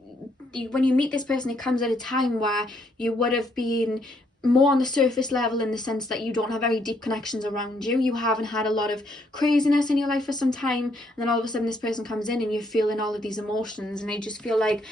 when you meet this person, it comes at a time where you would have been more on the surface level, in the sense that you don't have very deep connections around you. You haven't had a lot of craziness in your life for some time, and then all of a sudden this person comes in and you're feeling all of these emotions. And I just feel like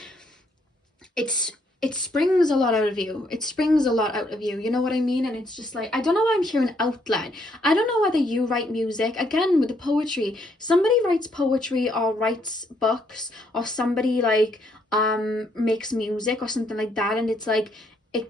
it springs a lot out of you. It springs a lot out of you, you know what I mean? And it's just like, I don't know why I'm hearing outlet. I don't know whether you write music. Again, with the poetry, somebody writes poetry or writes books, or somebody like makes music or something like that, and it's like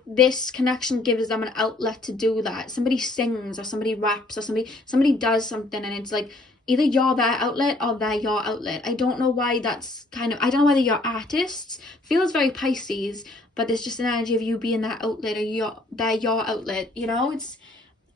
this connection gives them an outlet to do that. Somebody sings, or somebody raps, or somebody does something, and it's like either you're their outlet or they're your outlet. I don't know why that's kind of, I don't know whether you're artists. Feels very Pisces, but there's just an energy of you being that outlet, or they're your outlet, you know? It's,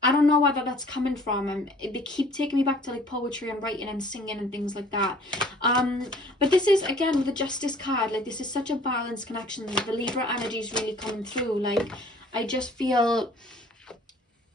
I don't know whether that's coming from, and they keep taking me back to like poetry and writing and singing and things like that. But this is, again, with the Justice card, like, this is such a balanced connection. The Libra energy is really coming through. Like, I just feel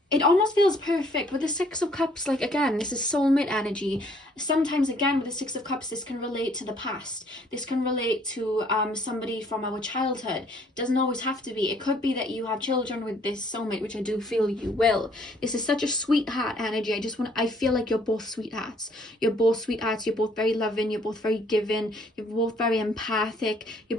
it almost feels perfect with the Six of Cups. Like, again, this is soulmate energy. Sometimes, again, with the Six of Cups, this can relate to the past. This can relate to somebody from our childhood. It doesn't always have to be. It could be that you have children with this soulmate, which I do feel you will. This is such a sweetheart energy. I feel like you're both sweethearts. You're both sweethearts. You're both very loving. You're both very giving. You're both very empathic. You're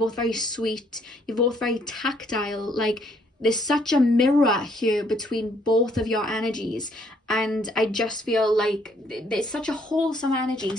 both very sweet. You're both very tactile. Like, there's such a mirror here between both of your energies, and I just feel like there's such a wholesome energy,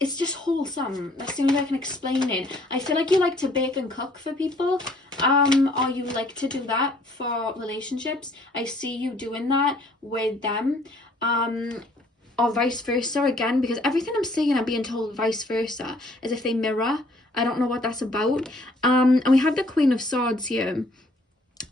it's just wholesome. That's the only way I can explain it. I feel like you like to bake and cook for people, or you like to do that for relationships. I see you doing that with them, or vice versa, again, because everything I'm saying, I'm being told vice versa, as if they mirror. I don't know what that's about. And we have the Queen of Swords here.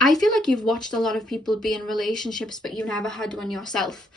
I feel like you've watched a lot of people be in relationships, but you never had one yourself.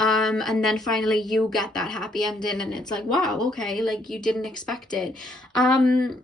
And then finally you get that happy ending, and it's like, wow, okay, like, you didn't expect it. I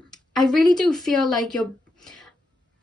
really do feel like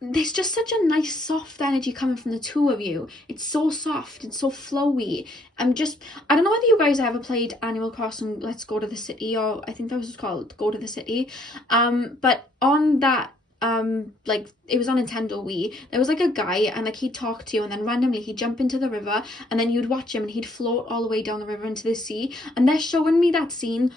there's just such a nice soft energy coming from the two of you. It's so soft and so flowy. I don't know whether you guys ever played Animal Crossing Let's Go to the City, or I think that was called Go to the City. But on that, like, it was on Nintendo Wii, there was like a guy, and like, he'd talk to you, and then randomly he'd jump into the river, and then you'd watch him, and he'd float all the way down the river into the sea. And they're showing me that scene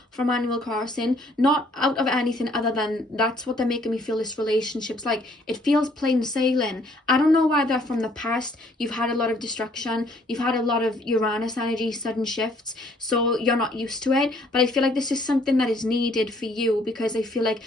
from Animal Crossing, not out of anything other than that's what they're making me feel this relationship's like. It feels plain sailing. I don't know whether from the past you've had a lot of destruction, you've had a lot of Uranus energy, sudden shifts, so you're not used to it, but I feel like this is something that is needed for you, because I feel like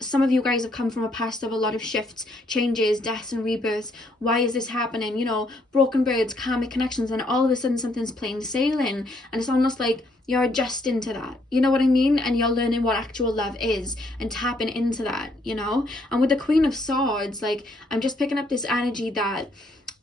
some of you guys have come from from a past of a lot of shifts, changes, deaths and rebirths. Why is this happening? You know, broken birds, karmic connections, and all of a sudden something's plain sailing, and it's almost like you're adjusting to that, you know what I mean? And you're learning what actual love is and tapping into that, you know? And with the Queen of Swords, like, I'm just picking up this energy that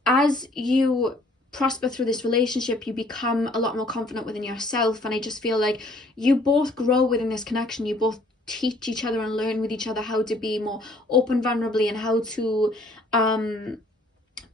as you prosper through this relationship, you become a lot more confident within yourself. And I just feel like you both grow within this connection. You both teach each other and learn with each other how to be more open vulnerably, and how to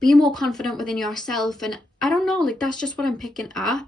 be more confident within yourself. And I don't know, like, that's just what I'm picking up.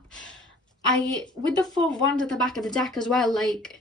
With the 4 of Wands at the back of the deck as well, like,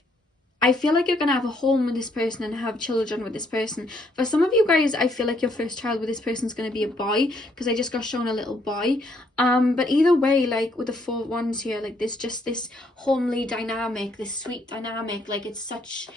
I feel like you're going to have a home with this person and have children with this person. For some of you guys, I feel like your first child with this person is going to be a boy, because I just got shown a little boy. But either way, like, with the 4 of Wands here, like, there's just this homely dynamic, this sweet dynamic. Like, it's such...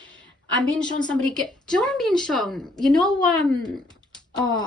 I'm being shown somebody do you know what I'm being shown? You know,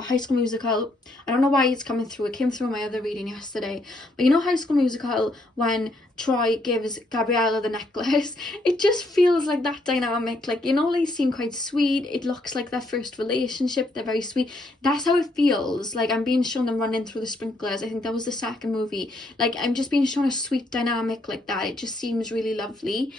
High School Musical. I don't know why it's coming through. It came through my other reading yesterday. But you know High School Musical, when Troy gives Gabriella the necklace? It just feels like that dynamic. Like, you know, they seem quite sweet. It looks like their first relationship. They're very sweet. That's how it feels. Like, I'm being shown them running through the sprinklers. I think that was the second movie. Like, I'm just being shown a sweet dynamic like that. It just seems really lovely.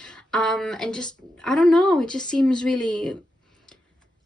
And just, I don't know. It just seems really...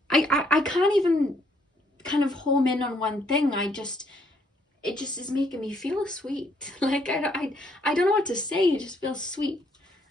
I can't even kind of home in on one thing. It just is making me feel sweet. Like, I don't know what to say. It just feels sweet.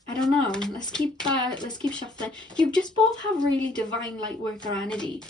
I don't know. Let's keep shuffling. You just both have really divine light worker energy,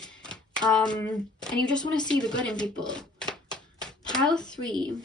and you just want to see the good in people. Pile 3.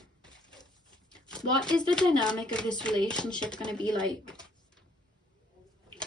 What is the dynamic of this relationship going to be like?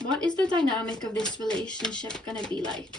What is the dynamic of this relationship going to be like?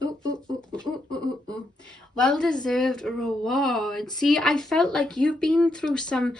Ooh, ooh, ooh, ooh, ooh, ooh, ooh. Well-deserved reward. See, I felt like you've been through some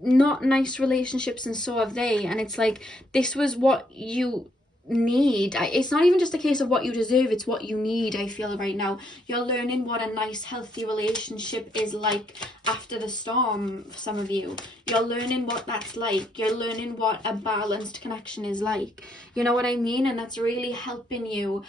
not nice relationships, and so have they. And it's like, this was what you need. It's not even just a case of what you deserve, it's what you need. I feel right now you're learning what a nice healthy relationship is like after the storm. For some of you, you're learning what that's like. You're learning what a balanced connection is like, you know what I mean? And that's really helping you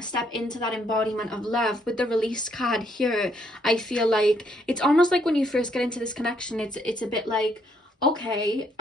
step into that embodiment of love. With the release card here, I feel like it's almost like when you first get into this connection, it's a bit like, okay,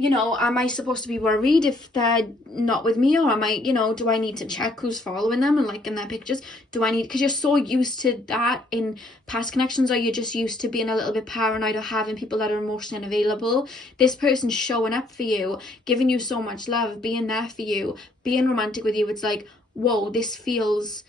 you know, am I supposed to be worried if they're not with me? Or am I, you know, do I need to check who's following them and liking their pictures? Do I need, because you're so used to that in past connections, or you're just used to being a little bit paranoid or having people that are emotionally unavailable. This person's showing up for you, giving you so much love, being there for you, being romantic with you. It's like, whoa, this feels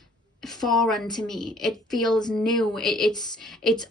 foreign to me. It feels new. It's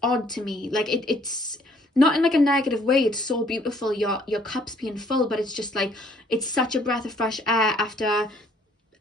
odd to me. Like, it's not in like a negative way. It's so beautiful, your cup's being full, but it's just like, it's such a breath of fresh air after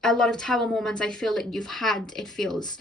a lot of tower moments I feel like you've had. It feels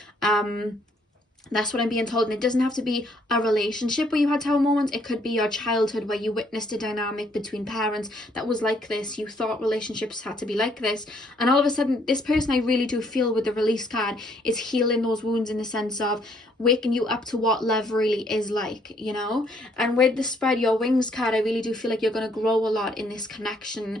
that's what I'm being told. And it doesn't have to be a relationship where you had tower moments. It could be your childhood, where you witnessed a dynamic between parents that was like this. You thought relationships had to be like this, and all of a sudden this person, I really do feel with the release card, is healing those wounds in the sense of waking you up to what love really is like, you know? And with the spread your wings card, I really do feel like you're going to grow a lot in this connection,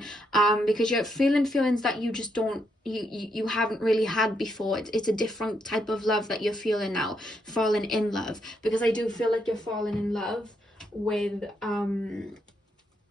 because you're feeling feelings that you just don't, you haven't really had before. It's a different type of love that you're feeling now, falling in love, because I do feel like you're falling in love with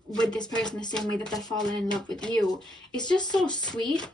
this person the same way that they're falling in love with you. It's just so sweet.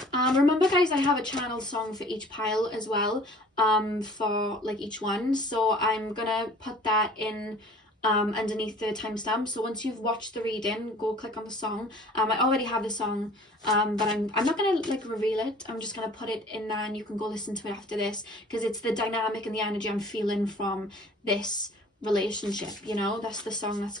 Remember guys, I have a channel song for each pile as well, for like each one, so I'm gonna put that in underneath the timestamp. So once you've watched the reading, go click on the song. I already have the song, but I'm not gonna like reveal it. I'm just gonna put it in there, and you can go listen to it after this, because it's the dynamic and the energy I'm feeling from this relationship, you know? That's the song that's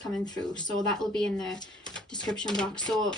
coming through, so that will be in the description box. So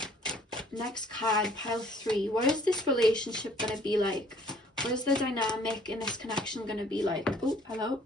next card, pile 3. What is this relationship gonna be like? What is the dynamic in this connection gonna be like? Oh, hello.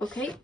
Okay,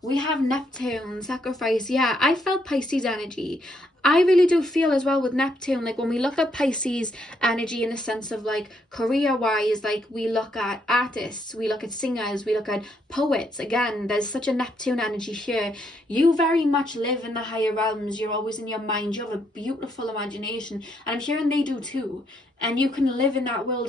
we have Neptune, sacrifice. Yeah, I felt Pisces energy. I really do feel as well with Neptune, like when we look at Pisces energy in the sense of like career wise, like we look at artists, we look at singers, we look at poets. Again, there's such a Neptune energy here. You very much live in the higher realms. You're always in your mind. You have a beautiful imagination, and I'm hearing they do too. and you can live in that world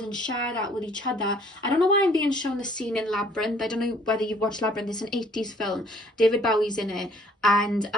and share that with each other. I don't know why I'm being shown the scene in Labyrinth. I don't know whether you've watched Labyrinth. It's an 80s film. David Bowie's in it, and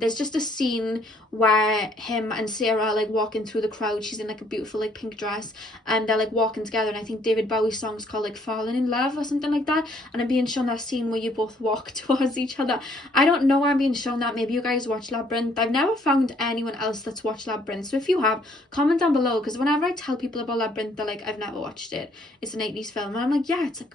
there's just a scene where him and Sarah are like walking through the crowd. She's in like a beautiful like pink dress, and they're like walking together, and I think David Bowie's song's called like Falling in Love or something like that, and I'm being shown that scene where you both walk towards each other. I don't know why I'm being shown that. Maybe you guys watch Labyrinth. I've never found anyone else that's watched Labyrinth, so if you have, comment down below, because whenever I tell people about Labyrinth, they're like, I've never watched it, it's an 80s film, and I'm like, yeah, it's like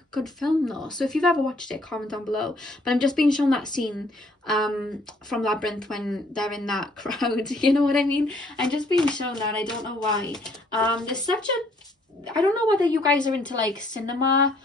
a good film though. So if you've ever watched it, comment down below. But I'm just being shown that scene from Labyrinth when they're in that crowd, you know what I mean? I'm just being shown that. I don't know why. There's such a, I don't know whether you guys are into like cinema.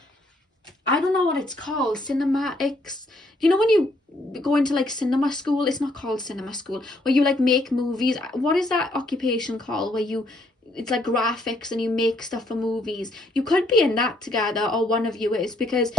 I don't know what it's called, cinematics. You know when you go into like cinema school, it's not called cinema school, where you like make movies. What is that occupation called, where you, it's like graphics and you make stuff for movies? You could be in that together, or one of you is, because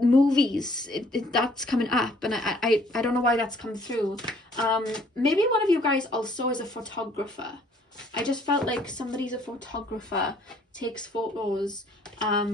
movies, that's coming up, and I don't know why that's come through. Maybe one of you guys also is a photographer. I just felt like somebody's a photographer, takes photos. I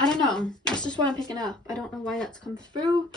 don't know, that's just what I'm picking up. I don't know why that's come through.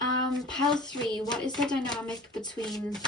Pile 3, what is the dynamic between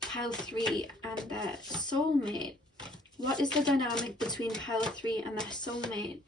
pile 3 and their soulmate? What is the dynamic between pile 3 and their soulmate?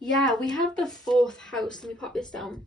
Yeah, we have the 4th house. Let me pop this down.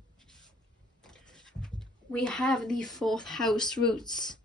We have the 4th house roots.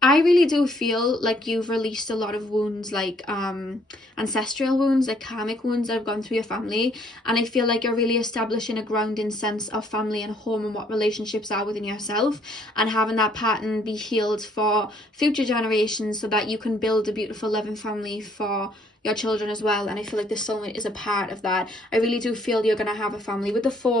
I really do feel like you've released a lot of wounds, like ancestral wounds, like karmic wounds that have gone through your family, and I feel like you're really establishing a grounding sense of family and home and what relationships are within yourself, and having that pattern be healed for future generations so that you can build a beautiful loving family for your children as well. And I feel like the soulmate is a part of that. I really do feel you're going to have a family with the 4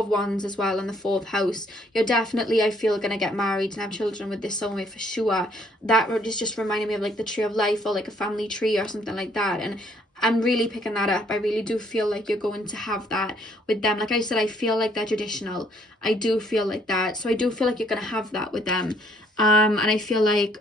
of Wands as well, and the 4th house. You're definitely, I feel, going to get married and have children with this soulmate for sure. That is just reminding me of like the tree of life, or like a family tree or something like that, and I'm really picking that up. I really do feel like you're going to have that with them. Like I said, I feel like they're traditional. I do feel like that. So I do feel like you're going to have that with them. And I feel like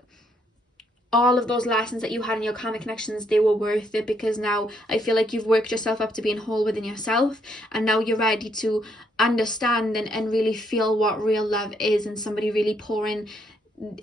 all of those lessons that you had in your karmic connections, they were worth it, because now I feel like you've worked yourself up to being whole within yourself, and now you're ready to understand and really feel what real love is, and somebody really pouring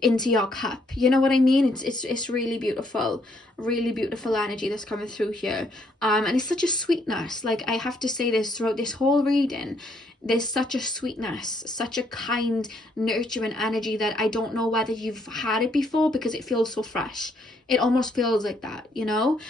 into your cup, you know what I mean? It's really beautiful energy that's coming through here. And it's such a sweetness. Like, I have to say this, throughout this whole reading, there's such a sweetness, such a kind, nurturing energy that I don't know whether you've had it before, because it feels so fresh. It almost feels like that, you know?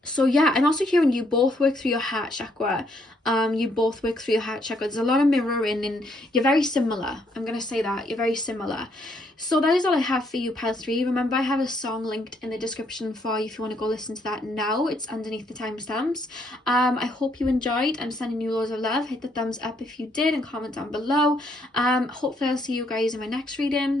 So yeah, I'm also hearing you both work through your heart chakra. You both work through your heart chakra. There's a lot of mirroring, and you're very similar. I'm going to say that. You're very similar. So that is all I have for you, pile 3. Remember, I have a song linked in the description for you if you want to go listen to that now. It's underneath the timestamps. I hope you enjoyed. I'm sending you loads of love. Hit the thumbs up if you did, and comment down below. Hopefully I'll see you guys in my next reading.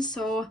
So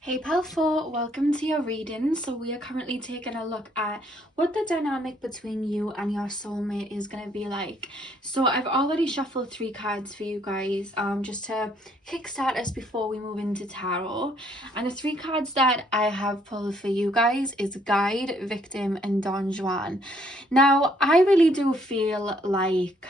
hey pile 4, welcome to your reading. So we are currently taking a look at what the dynamic between you and your soulmate is going to be like. So I've already shuffled 3 cards for you guys, just to kickstart us before we move into tarot. And the 3 cards that I have pulled for you guys is Guide, Victim, and Don Juan. Now, I really do feel like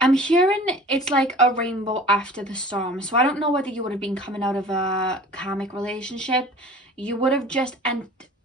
I'm hearing it's like a rainbow after the storm. So I don't know whether you would have been coming out of a karmic relationship. You would have just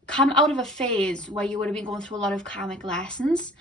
come out of a phase where you would have been going through a lot of karmic lessons,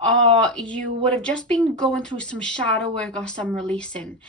or you would have just been going through some shadow work or some releasing.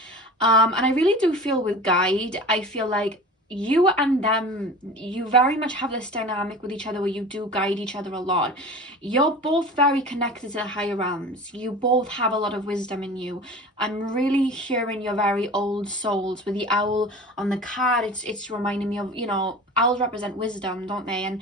And I really do feel with Guide, I feel like you and them, you very much have this dynamic with each other where you do guide each other a lot. You're both very connected to the higher realms. You both have a lot of wisdom in you. I'm really hearing you're very old souls. With the owl on the card, it's reminding me of, you know, owls represent wisdom, don't they? And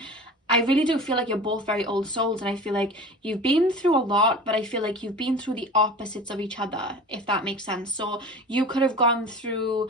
I really do feel like you're both very old souls, and I feel like you've been through a lot, but I feel like you've been through the opposites of each other, if that makes sense. So you could have gone through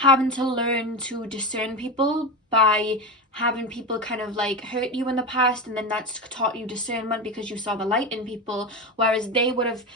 having to learn to discern people by having people kind of like hurt you in the past, and then that's taught you discernment because you saw the light in people, whereas they would have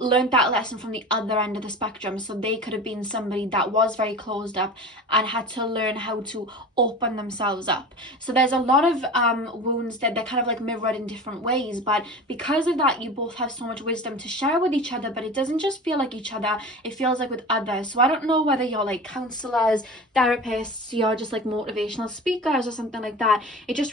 learned that lesson from the other end of the spectrum. So they could have been somebody that was very closed up and had to learn how to open themselves up. So there's a lot of wounds that they're kind of like mirrored in different ways, but because of that, you both have so much wisdom to share with each other. But it doesn't just feel like each other, it feels like with others. So I don't know whether you're like counselors, therapists, you're just like motivational speakers or something like that. It just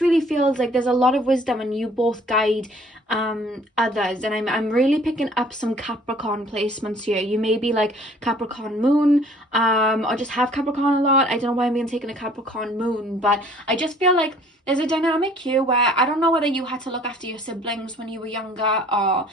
really feels like there's a lot of wisdom and you both guide others. And I'm really picking up some Capricorn placements here. You may be like Capricorn moon, or just have Capricorn a lot. I don't know why I'm being taken a Capricorn moon, but I just feel like there's a dynamic here where I don't know whether you had to look after your siblings when you were younger, or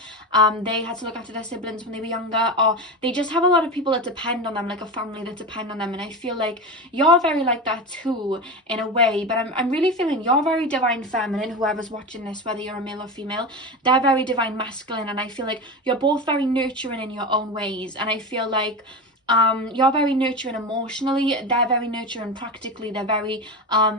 they had to look after their siblings when they were younger, or they just have a lot of people that depend on them, like a family that depend on them. And I feel like you're very like that too, in a way. But I'm really feeling you're very divine feminine, whoever's watching this, whether you're a male or female. They're very divine masculine, and I feel like you're both very nurturing in your own ways. And I feel like you're very nurturing emotionally, they're very nurturing practically. They're very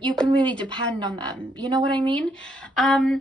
you can really depend on them, you know what I mean? And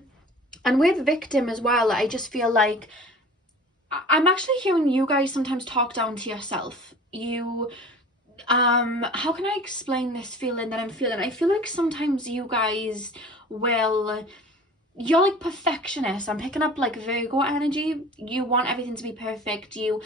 with victim as well, I just feel like I'm actually hearing you guys sometimes talk down to yourself. You how can I explain this feeling that I'm feeling? I feel like sometimes you guys will, you're like perfectionists. I'm picking up like Virgo energy. You want everything to be perfect. You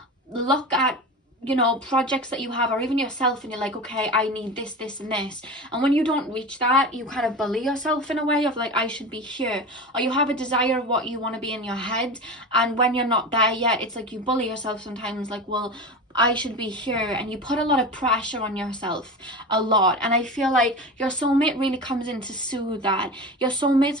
look at, you know, projects that you have, or even yourself, and you're like, okay, I need this, this and this. And when you don't reach that, you kind of bully yourself in a way of like, I should be here. Or you have a desire of what you want to be in your head, and when you're not there yet, it's like you bully yourself sometimes, like, well, I should be here. And you put a lot of pressure on yourself, a lot. And I feel like your soulmate really comes in to soothe that. Your soulmate's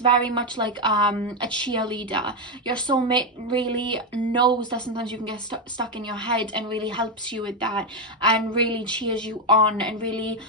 very much like a cheerleader. Your soulmate really knows that sometimes you can get stuck in your head, and really helps you with that, and really cheers you on, and really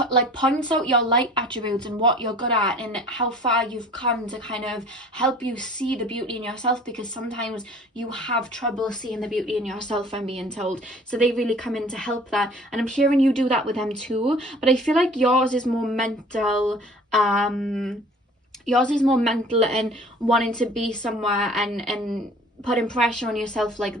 points out your light attributes and what you're good at, and how far you've come to kind of help you see the beauty in yourself, because sometimes you have trouble seeing the beauty in yourself, I'm being told. So they really come in to help that, and I'm hearing you do that with them too. But I feel like yours is more mental, yours is more mental and wanting to be somewhere and putting pressure on yourself like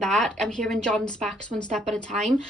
that. I'm hearing John Spax, one step at a time.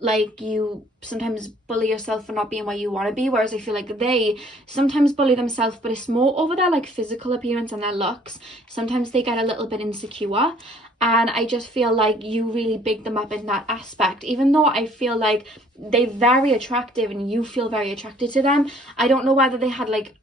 Like you sometimes bully yourself for not being where you want to be, whereas I feel like they sometimes bully themselves, but it's more over their like physical appearance and their looks. Sometimes they get a little bit insecure, and I just feel like you really big them up in that aspect, even though I feel like they're very attractive and you feel very attracted to them. I don't know whether they had like,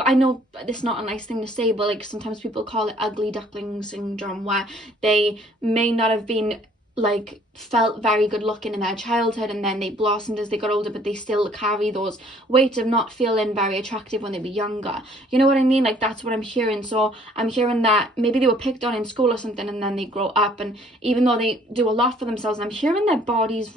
I know it's not a nice thing to say, but like sometimes people call it ugly duckling syndrome, where they may not have been like felt very good looking in their childhood, and then they blossomed as they got older, but they still carry those weight of not feeling very attractive when they were younger. You know what I mean? Like that's what I'm hearing. So I'm hearing that maybe they were picked on in school or something, and then they grow up, and even though they do a lot for themselves, I'm hearing their bodies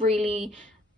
really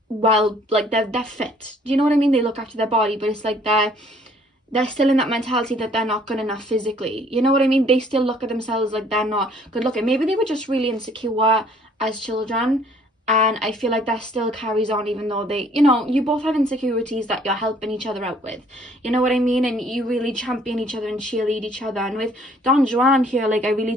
well, like they're fit. Do you know what I mean? They look after their body, but it's like they're still in that mentality that they're not good enough physically. You know what I mean? They still look at themselves like they're not good looking. Maybe they were just really insecure as children, and I feel like that still carries on, even though they, you know, you both have insecurities that you're helping each other out with. You know what I mean? And you really champion each other and cheerlead each other. And with Don Juan here, like I really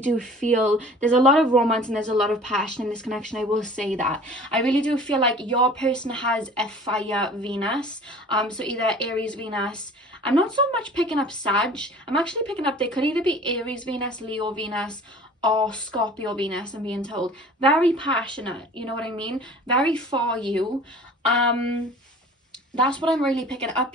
do feel there's a lot of romance and there's a lot of passion in this connection. I will say that. I really do feel like your person has a fire Venus. So either Aries Venus, I'm not so much picking up Sag. I'm actually picking up, they could either be Aries Venus, Leo Venus, or Scorpio Venus, I'm being told. Very passionate, you know what I mean? Very for you. That's what I'm really picking up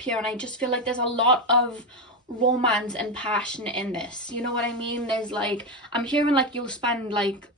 here, and I just feel like there's a lot of romance and passion in this. You know what I mean? There's like, I'm hearing like you'll spend like,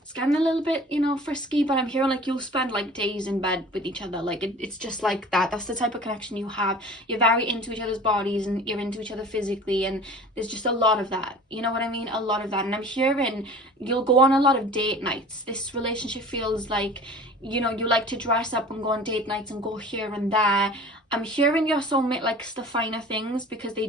it's getting a little bit, you know, frisky, but I'm hearing like you'll spend like days in bed with each other. Like it's just like that. That's the type of connection you have. You're very into each other's bodies, and you're into each other physically, and there's just a lot of that. You know what I mean? A lot of that. And I'm hearing you'll go on a lot of date nights. This relationship feels like, you know, you like to dress up and go on date nights and go here and there. I'm hearing your soulmate likes the finer things because they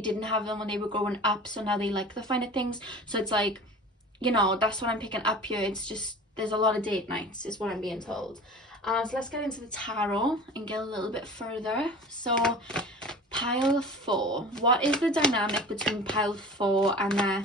didn't have them when they were growing up, so now they like the finer things. So it's like, you know, that's what I'm picking up here. It's just, there's a lot of date nights is what I'm being told. So let's get into the tarot and get a little bit further. So pile 4, what is the dynamic between pile 4 and their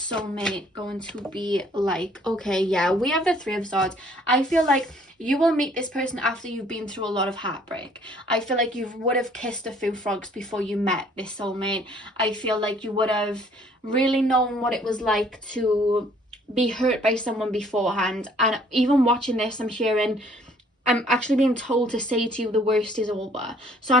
soulmate going to be like? Okay, yeah, we have the Three of Swords. I feel like you will meet this person after you've been through a lot of heartbreak. I feel like you would have kissed a few frogs before you met this soulmate. I feel like you would have really known what it was like to be hurt by someone beforehand. And even watching this, I'm actually being told to say to you the worst is over. So I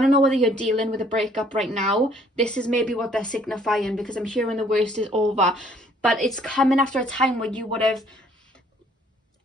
don't know whether you're dealing with a breakup right now. This is maybe what they're signifying, because I'm hearing the worst is over. But it's coming after a time where you would have,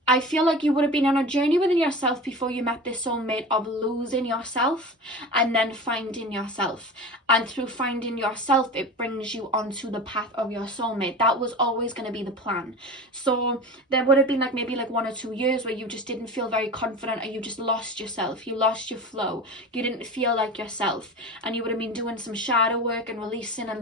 I feel like you would have been on a journey within yourself before you met this soulmate of losing yourself and then finding yourself. And through finding yourself, it brings you onto the path of your soulmate. That was always going to be the plan. So there would have been like maybe like 1 or 2 years where you just didn't feel very confident, or you just lost yourself. You lost your flow. You didn't feel like yourself. And you would have been doing some shadow work and releasing and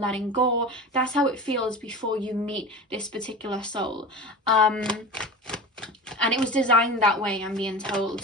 letting go. That's how it feels before you meet this particular soul. And it was designed that way, I'm being told.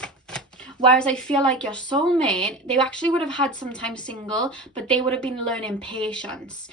Whereas I feel like your soulmate, they actually would have had some time single, but they would have been learning patience.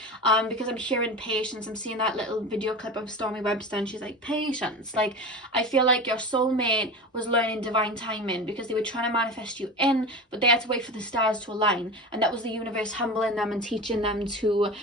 Because I'm hearing patience. I'm seeing that little video clip of Stormy Webster, and she's like, patience. Like, I feel like your soulmate was learning divine timing, because they were trying to manifest you in, but they had to wait for the stars to align. And that was the universe humbling them and teaching them to,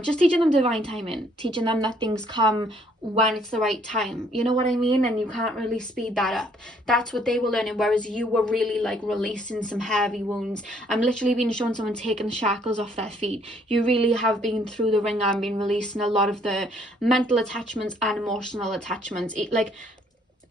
just teaching them divine timing, teaching them that things come when it's the right time, you know what I mean? And you can't really speed that up. That's what they were learning, whereas you were really like releasing some heavy wounds. I'm literally being shown someone taking the shackles off their feet. You really have been through the ringer and been releasing a lot of the mental attachments and emotional attachments.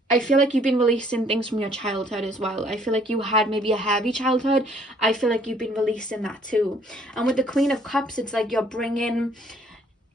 I feel like you've been releasing things from your childhood as well. I feel like you had maybe a heavy childhood. I feel like you've been releasing that too. And with the Queen of Cups, it's like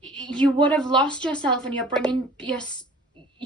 you would have lost yourself, and you're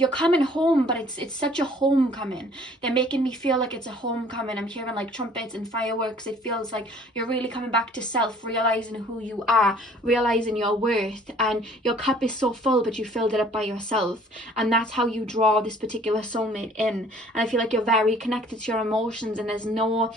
coming home, but it's such a homecoming. They're making me feel like it's a homecoming. I'm hearing like trumpets and fireworks. It feels like you're really coming back to self, realizing who you are, realizing your worth, and your cup is so full, but you filled it up by yourself. And that's how you draw this particular soulmate in. And I feel like you're very connected to your emotions, and there's no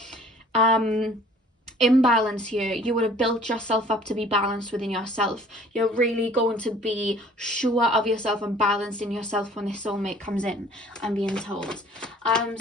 imbalance here. You would have built yourself up to be balanced within yourself. You're really going to be sure of yourself and balanced in yourself when this soulmate comes in, I'm being told.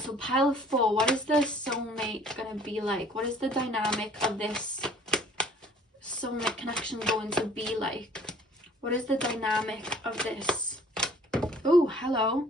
So pile 4, what is the soulmate gonna be like? What is the dynamic of this soulmate connection going to be like? What is the dynamic of this? Oh, hello.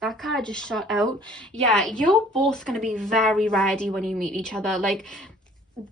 That card just shot out. Yeah, you're both going to be very ready when you meet each other. Like,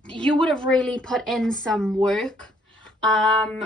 you would have really put in some work. With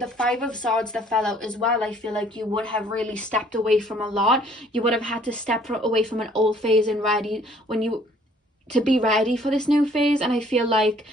the 5 of Swords that fell out as well. I feel like you would have really stepped away from a lot. You would have had to step away from an old phase and to be ready for this new phase. And I feel like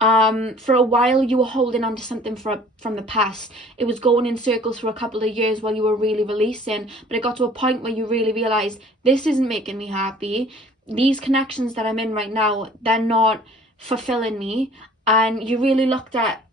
for a while you were holding on to something from the past. It was going in circles for a couple of years while you were really releasing, but it got to a point where you really realized, this isn't making me happy. These connections that I'm in right now, they're not fulfilling me. And you really looked at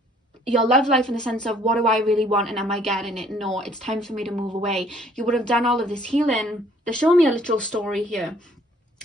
your love life in the sense of, what do I really want, and am I getting it? No, it's time for me to move away. You would have done all of this healing. They're showing me a literal story here.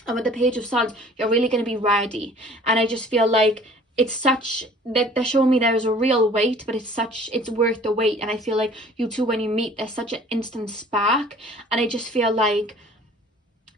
And with the Page of Swords, you're really going to be ready. And I just feel like it's such that they're showing me there is a real wait, but it's worth the wait. And I feel like you two, when you meet, there's such an instant spark. And I just feel like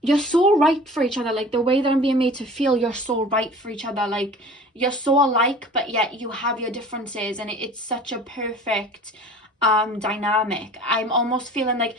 you're so right for each other. Like, the way that I'm being made to feel, you're so right for each other. Like, you're so alike, but yet you have your differences, and it's such a perfect dynamic. I'm almost feeling like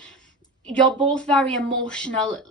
you're both very emotionally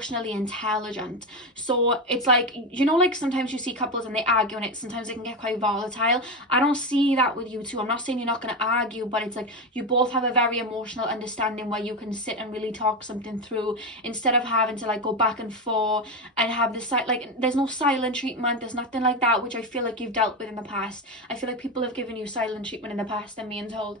intelligent. So it's like, you know, like sometimes you see couples and they argue, and sometimes it can get quite volatile. I don't see that with you two. I'm not saying you're not going to argue, but it's like you both have a very emotional understanding where you can sit and really talk something through, instead of having to like go back and forth and have this like, there's no silent treatment. There's nothing like that, which I feel like you've dealt with in the past. I feel like people have given you silent treatment in the past, I'm being told.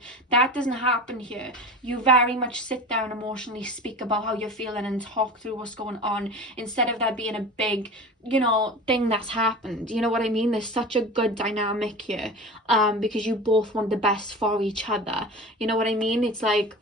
That doesn't happen here. You very much sit down, emotionally speak about how you're feeling and talk through what's going on, instead of that being a big, you know, thing that's happened. You know what I mean? There's such a good dynamic here, because you both want the best for each other. You know what I mean? It's like,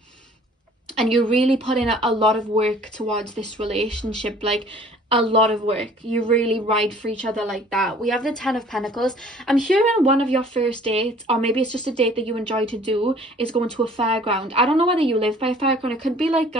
and you really put in a lot of work towards this relationship. Like, a lot of work. You really ride for each other like that. We have the 10 of Pentacles. I'm hearing one of your first dates, or maybe it's just a date that you enjoy to do, is going to a fairground. I don't know whether you live by a fairground. It could be like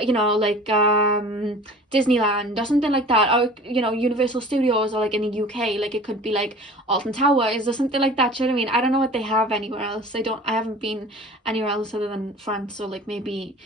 you know, like Disneyland or something like that, or you know, Universal Studios, or like in the UK, like it could be like Alton Towers or something like that. Do you know what I mean? I don't know what they have anywhere else. I haven't been anywhere else other than France, or like maybe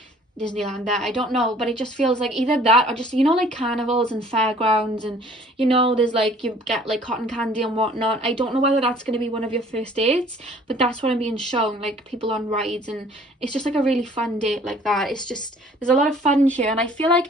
Disneyland there. I don't know, but it just feels like either that or just, you know, like carnivals and fairgrounds, and you know, there's like, you get like cotton candy and whatnot. I don't know whether that's going to be one of your first dates, but that's what I'm being shown, like people on rides, and it's just like a really fun date like that. It's just, there's a lot of fun here, and I feel like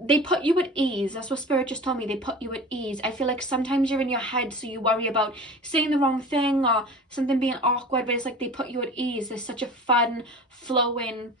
they put you at ease. That's what Spirit just told me. They put you at ease. I feel like sometimes you're in your head, so you worry about saying the wrong thing or something being awkward, but it's like they put you at ease. There's such a fun, flowing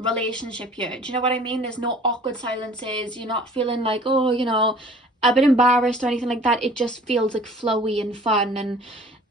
relationship here. Do you know what I mean? There's no awkward silences. You're not feeling like, oh, you know, a bit embarrassed or anything like that. It just feels like flowy and fun, and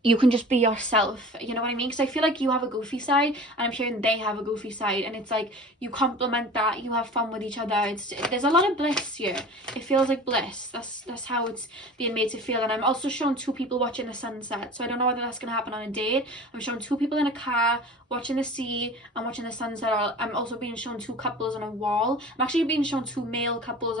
you can just be yourself. You know what I mean? Because I feel like you have a goofy side, and I'm hearing they have a goofy side, and it's like you complement that. You have fun with each other. There's a lot of bliss here. It feels like bliss. That's how it's being made to feel. And I'm also showing two people watching the sunset, so I don't know whether that's gonna happen on a date. I'm showing two people in a car watching the sea and watching the sunset. I'm also being shown two couples on a wall. I'm actually being shown two male couples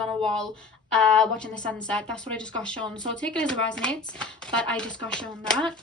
on a wall watching the sunset. That's what I just got shown, so take it as it resonates, but I just got shown that.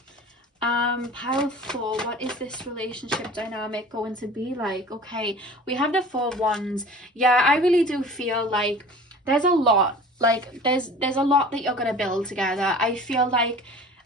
Pile 4, what is this relationship dynamic going to be like? Okay, we have the 4 wands. Yeah, I really do feel like there's a lot, like there's a lot that you're gonna build together. I feel like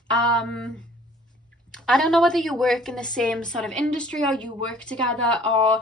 I don't know whether you work in the same sort of industry, or you work together, or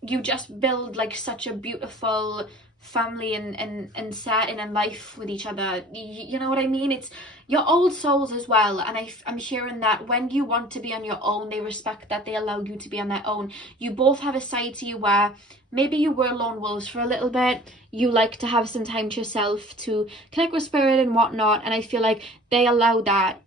you just build like such a beautiful family and setting and life with each other. You know what I mean? It's your old souls as well, and I'm hearing that when you want to be on your own, they respect that, they allow you to be on their own. You both have a side to you where maybe you were lone wolves for a little bit. You like to have some time to yourself to connect with spirit and whatnot, and I feel like they allow that.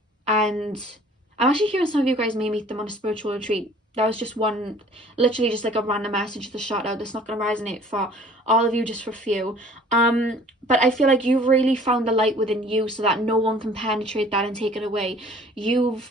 And I'm actually hearing some of you guys may meet them on a spiritual retreat. That was just one, literally just like a random message that shot out. That's not going to resonate for all of you, just for a few. But I feel like you've really found the light within you, so that no one can penetrate that and take it away. You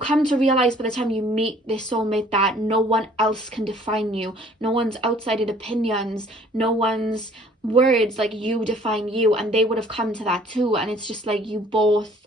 come to realize by the time you meet this soulmate that no one else can define you. No one's outside opinions, no one's words, like you define you, and they would have come to that too. And it's just like you both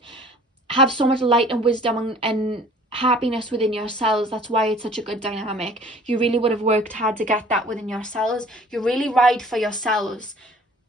have so much light and wisdom and happiness within yourselves. That's why it's such a good dynamic. You really would have worked hard to get that within yourselves. You really ride for yourselves,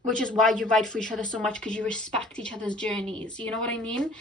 which is why you ride for each other so much, because you respect each other's journeys. You know what I mean?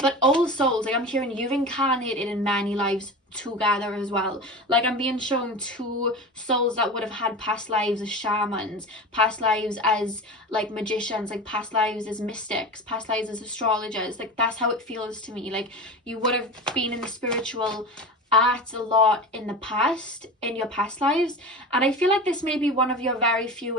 But old souls, like I'm hearing you've incarnated in many lives together as well. Like I'm being shown two souls that would have had past lives as shamans, past lives as like magicians, like past lives as mystics, past lives as astrologers. Like that's how it feels to me. Like you would have been in the spiritual arts a lot in the past, in your past lives. And I feel like this may be one of your very few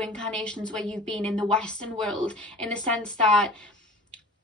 incarnations where you've been in the Western world, in the sense that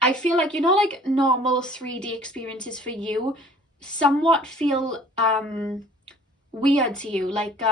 I feel like, you know, like normal 3D experiences for you somewhat feel weird to you. Like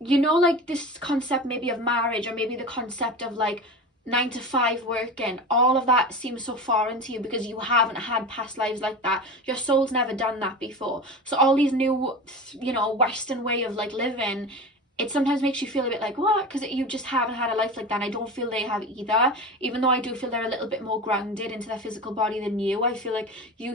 you know, like this concept maybe of marriage, or maybe the concept of like 9 to 5 working, all of that seems so foreign to you because you haven't had past lives like that. Your soul's never done that before. So all these new, you know, Western way of like living, it sometimes makes you feel a bit like, what? Because you just haven't had a life like that. And I don't feel they have either. Even though I do feel they're a little bit more grounded into their physical body than you, I feel like you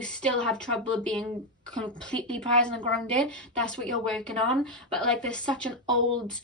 still have trouble being completely present and grounded. That's what you're working on. But like there's such an old,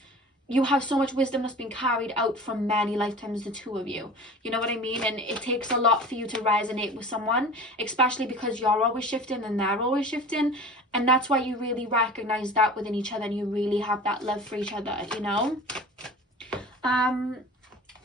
you have so much wisdom that's been carried out from many lifetimes, the two of you. You know what I mean? And it takes a lot for you to resonate with someone, especially because you're always shifting and they're always shifting. And that's why you really recognize that within each other, and you really have that love for each other, you know?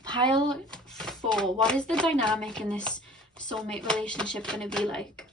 Pile 4. What is the dynamic in this soulmate relationship going to be like?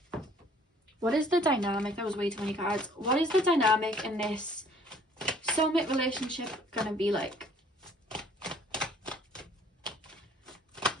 What is the dynamic? That was way too many cards. What is the dynamic in this soulmate relationship gonna be like?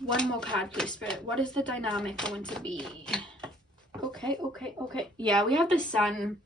One more card, please, Spirit. What is the dynamic going to be? Okay. Yeah, we have the Sun.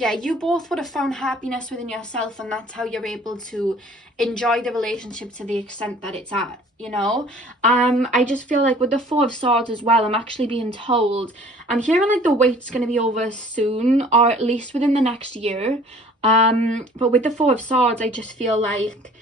yeah, you both would have found happiness within yourself, and that's how you're able to enjoy the relationship to the extent that it's at, you know. I just feel like with the Four of Swords as well, I'm actually being told, I'm hearing like the wait's going to be over soon, or at least within the next year. But with the Four of Swords, I just feel like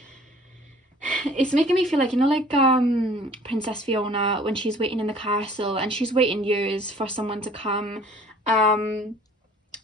it's making me feel like, you know, like Princess Fiona when she's waiting in the castle and she's waiting years for someone to come.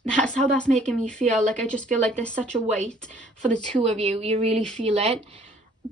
That's how that's making me feel. Like, I just feel like there's such a weight for the two of you. You really feel it.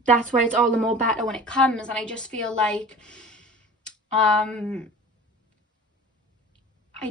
That's why it's all the more better when it comes. And I just feel like I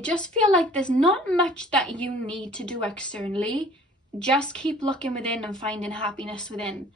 just feel like there's not much that you need to do externally. Just keep looking within and finding happiness within.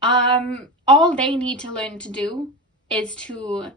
All they need to learn to do is to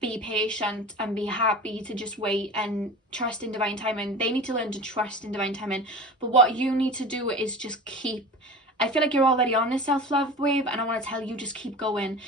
be patient and be happy to just wait and trust in divine timing. They need to learn to trust in divine timing. But what you need to do is just keep, I feel like you're already on this self-love wave, and I want to tell you, just keep going.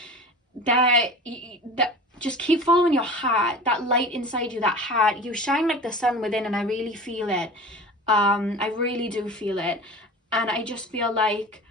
That just keep following your heart, that light inside you, that heart. You shine like the sun within, and I really feel it. I really do feel it. And I just feel like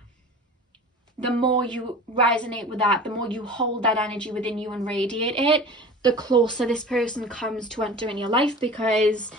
the more you resonate with that, the more you hold that energy within you and radiate it, the closer this person comes to entering your life, because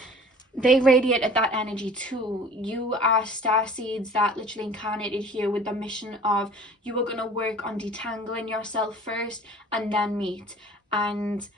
they radiate at that energy too. You are star seeds that literally incarnated here with the mission of you are going to work on detangling yourself first and then meet. And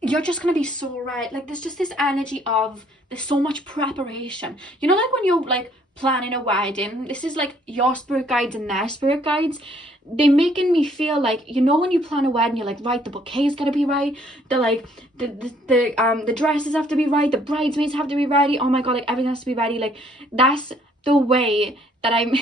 you're just going to be so right. Like, there's just this energy of, there's so much preparation. You know, like when you're like planning a wedding, this is like your spirit guides and their spirit guides. They're making me feel like, you know, when you plan a wedding, you're like, right, the bouquet's gotta be right, the like the dresses have to be right, the bridesmaids have to be ready, oh my god, like everything has to be ready. Like, that's the way that I'm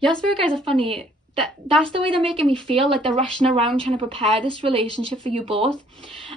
your spirit guides are funny. That's the way they're making me feel. Like, they're rushing around trying to prepare this relationship for you both,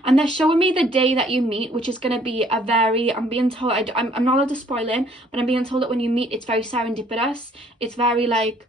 and they're showing me the day that you meet, which is going to be a very, I'm being told, I'm not allowed to spoil it, but I'm being told that when you meet, it's very serendipitous. It's very like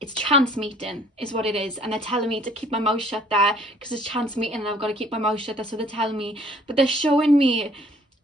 it's chance meeting is what it is, and they're telling me to keep my mouth shut there because it's chance meeting and I've got to keep my mouth shut. That's what they're telling me. But they're showing me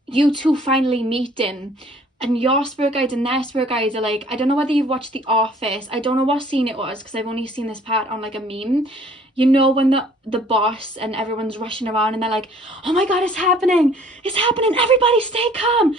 you two finally meeting, and your spirit guides and their spirit guides are like, I don't know whether you've watched The Office, I don't know what scene it was because I've only seen this part on like a meme. You know, when the boss and everyone's rushing around and they're like, oh my god, it's happening, everybody stay calm,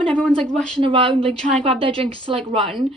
and everyone's like rushing around like trying to grab their drinks to like run.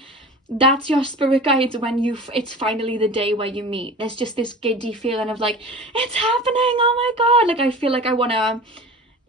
That's your spirit guides when it's finally the day where you meet. There's just this giddy feeling of like, it's happening, oh my god. Like, I feel like I want to,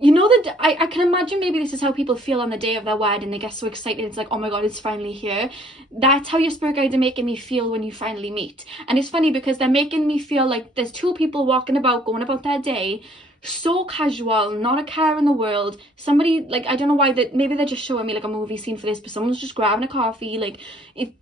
you know, that I can imagine maybe this is how people feel on the day of their wedding. They get so excited, it's like, oh my god, it's finally here. That's how your spirit guides are making me feel when you finally meet. And it's funny because they're making me feel like there's two people walking about, going about their day, so casual, not a care in the world. Somebody, like, I don't know why, maybe they're just showing me like a movie scene for this, but someone's just grabbing a coffee. Like,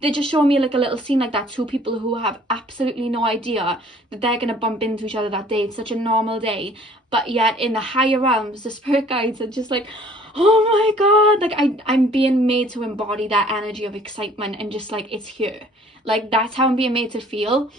they're just showing me like a little scene like that. Two people who have absolutely no idea that they're gonna bump into each other that day. It's such a normal day, but yet in the higher realms, the spirit guides are just like, oh my god, like I'm being made to embody that energy of excitement and just like, it's here. Like, that's how I'm being made to feel.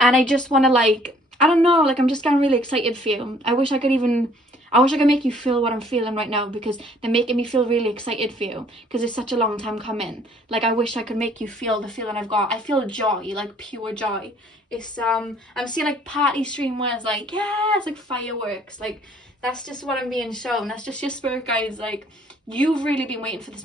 And I just want to, like, I don't know, like, I'm just getting really excited for you. I wish I could make you feel what I'm feeling right now, because they're making me feel really excited for you, because it's such a long time coming. Like, I wish I could make you feel the feeling I've got. I feel joy, like pure joy. It's I'm seeing like party stream where it's like, yeah, it's like fireworks. Like, that's just what I'm being shown. That's just your spirit guides. Like, you've really been waiting for this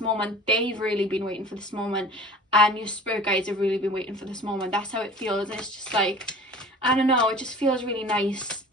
moment. They've really been waiting for this moment, and your spirit guides have really been waiting for this moment. That's how it feels. And it's just like, I don't know, it just feels really nice.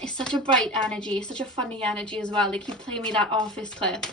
It's such a bright energy, it's such a funny energy as well. They keep playing me that Office clip.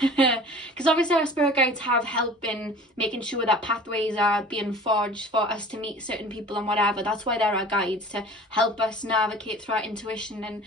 Because obviously our spirit guides have help in making sure that pathways are being forged for us to meet certain people and whatever. That's why they're our guides, to help us navigate through our intuition. And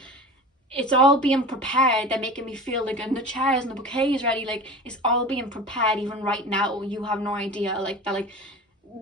it's all being prepared. They're making me feel like, and the chairs and the bouquet is ready. Like, it's all being prepared even right now. You have no idea. Like, they're like,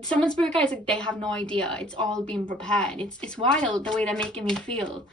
someone's spirit guides, like, they have no idea. It's all being prepared. It's wild the way they're making me feel.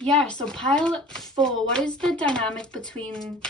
Yeah, so pile 4, what is the dynamic between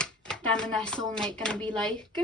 them and their soulmate going to be like?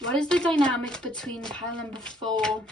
What is the dynamic between pile number 4?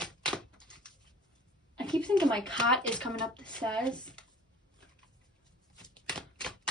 I keep thinking my cat is coming up the stairs.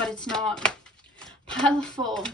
but it's not. Pile 4.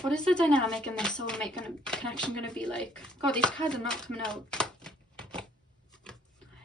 What is the dynamic in this soulmate connection going to be like? God, these cards are not coming out.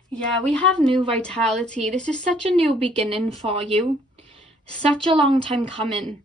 Yeah, we have new vitality. This is such a new beginning for you. Such a long time coming.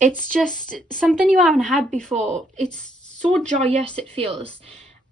It's just something you haven't had before. It's so joyous, it feels.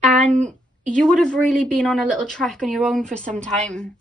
And you would have really been on a little trek on your own for some time.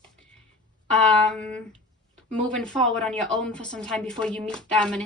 Moving forward on your own for some time before you meet them. And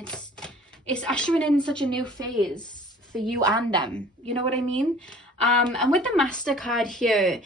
it's ushering in such a new phase for you and them. You know what I mean? And with the Master card here,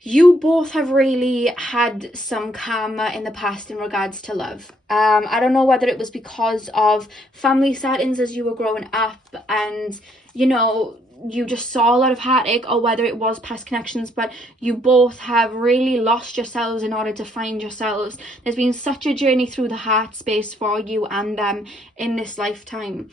you both have really had some karma in the past in regards to love. I don't know whether it was because of family settings as you were growing up and, you know, you just saw a lot of heartache, or whether it was past connections, but you both have really lost yourselves in order to find yourselves. There's been such a journey through the heart space for you and them in this lifetime,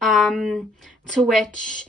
to which,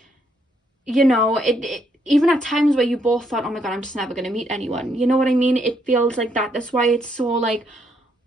you know, it even at times where you both thought, oh my god, I'm just never going to meet anyone. You know what I mean? It feels like that. That's why it's so like,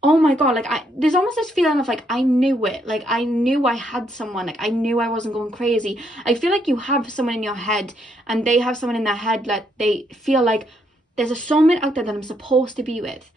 oh my god, like there's almost this feeling of like, I knew it. Like I knew I had someone. Like I knew I wasn't going crazy. I feel like you have someone in your head and they have someone in their head that they feel like there's a soulmate out there that I'm supposed to be with.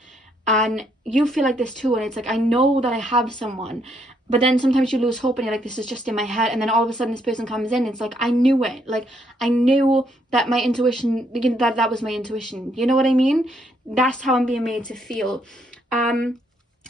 And you feel like this too. And it's like, I know that I have someone. But then sometimes you lose hope and you're like, this is just in my head. And then all of a sudden this person comes in. It's like, I knew it. Like, I knew that my intuition, that was my intuition. You know what I mean? That's how I'm being made to feel. And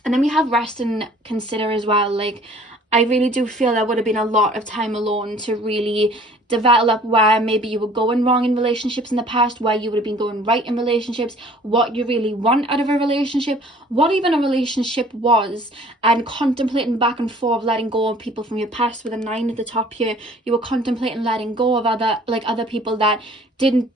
then we have rest and consider as well. Like, I really do feel there would have been a lot of time alone to really develop where maybe you were going wrong in relationships in the past, where you would have been going right in relationships, what you really want out of a relationship, what even a relationship was, and contemplating back and forth, letting go of people from your past. With a 9 at the top here, you were contemplating letting go of other people that didn't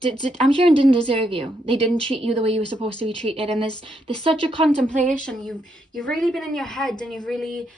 deserve you. They didn't treat you the way you were supposed to be treated. And there's such a contemplation. You've really been in your head, and you've really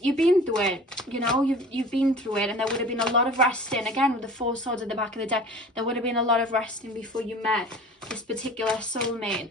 you've been through it, you know, you've been through it. And there would have been a lot of resting, again with the 4 swords at the back of the deck, there would have been a lot of resting before you met this particular soulmate.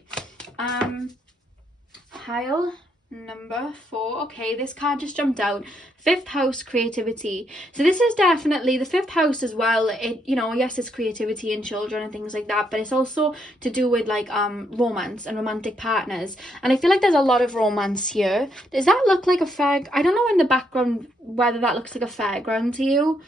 Pile number 4. Okay, this card just jumped out. 5th house, creativity. So this is definitely the 5th house as well. It, you know, yes, it's creativity and children and things like that, but it's also to do with like romance and romantic partners. And I feel like there's a lot of romance here. Does that look like a fair? I don't know in the background whether that looks like a fairground to you.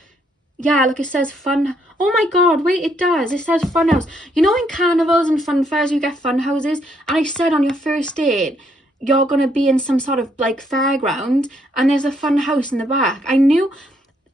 Yeah, look, it says fun. Oh my god, wait, it does. It says fun house. You know, in carnivals and fun fairs you get fun houses, and I said on your first date you're gonna be in some sort of like fairground and there's a fun house in the back.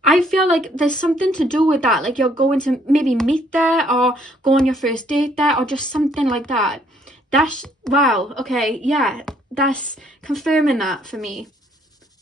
I feel like there's something to do with that, like you're going to maybe meet there or go on your first date there or just something like that. That's, wow, okay, yeah, that's confirming that for me,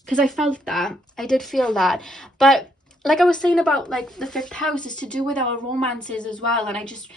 because I felt that. I did feel that. But like I was saying about like the 5th house is to do with our romances as well, and I just,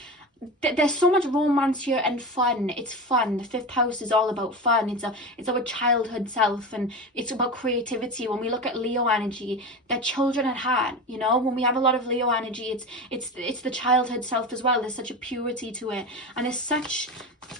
there's so much romance here and fun. It's fun. The 5th house is all about fun. It's our childhood self, and it's about creativity. When we look at Leo energy, they're children at heart, you know. When we have a lot of Leo energy, it's the childhood self as well. There's such a purity to it, and there's such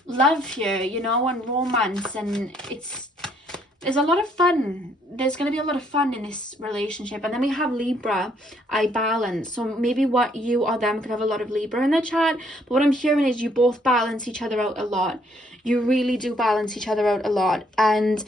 love here, you know, and romance, and there's a lot of fun. There's going to be a lot of fun in this relationship. And then we have Libra, I balance. So maybe what you or them could have a lot of Libra in their chart. But what I'm hearing is you both balance each other out a lot. You really do balance each other out a lot. And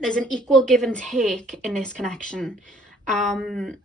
there's an equal give and take in this connection. And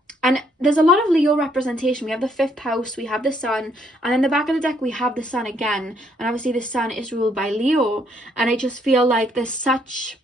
there's a lot of Leo representation. We have the 5th house, we have the sun, and in the back of the deck we have the sun again. And obviously the sun is ruled by Leo. And I just feel like there's such...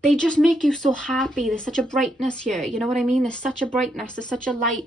they just make you so happy. There's such a brightness here, you know what I mean? There's such a brightness, there's such a light.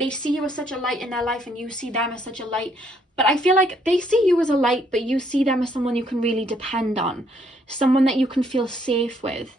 They see you as such a light in their life, and you see them as such a light. But I feel like they see you as a light, but you see them as someone you can really depend on, someone that you can feel safe with.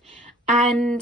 And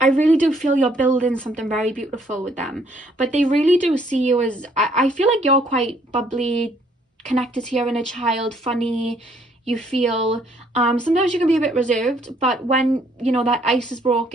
I really do feel you're building something very beautiful with them. But they really do see you as, I feel like you're quite bubbly, connected to your inner child, funny. You feel sometimes you can be a bit reserved, but when, you know, that ice is broke,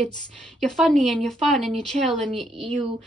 you're funny and you're fun and you chill, and you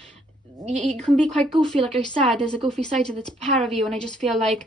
can be quite goofy. Like I said, there's a goofy side to the pair of you, and I just feel like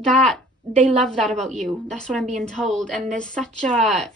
that they love that about you. That's what I'm being told. And there's such a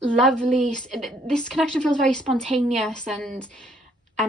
lovely, this connection feels very spontaneous and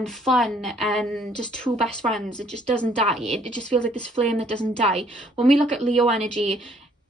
fun, and just two best friends. It just doesn't die. It just feels like this flame that doesn't die. When we look at Leo energy,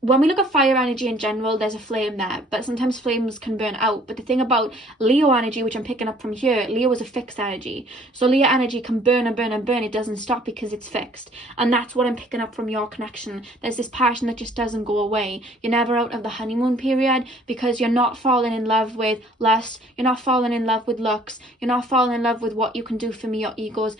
when we look at fire energy in general, there's a flame there, but sometimes flames can burn out. But the thing about Leo energy, which I'm picking up from here, Leo is a fixed energy. So Leo energy can burn and burn and burn. It doesn't stop because it's fixed. And that's what I'm picking up from your connection. There's this passion that just doesn't go away. You're never out of the honeymoon period, because you're not falling in love with lust. You're not falling in love with looks. You're not falling in love with what you can do for me or egos.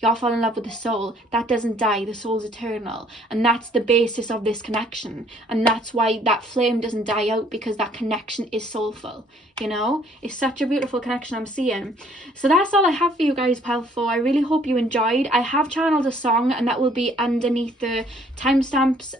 You're falling in love with the soul. That doesn't die. The soul's eternal. And that's the basis of this connection. And that's why that flame doesn't die out, because that connection is soulful. You know, it's such a beautiful connection I'm seeing. So that's all I have for you guys, pile 4. I really hope you enjoyed. I have channeled a song, and that will be underneath the timestamps.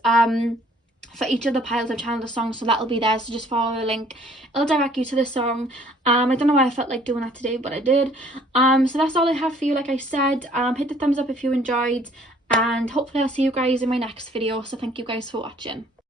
For each of the piles I've channeled a song, so that'll be there. So just follow the link, it'll direct you to the song. I don't know why I felt like doing that today, but I did. So that's all I have for you. Like I said, hit the thumbs up if you enjoyed, and hopefully I'll see you guys in my next video. So thank you guys for watching.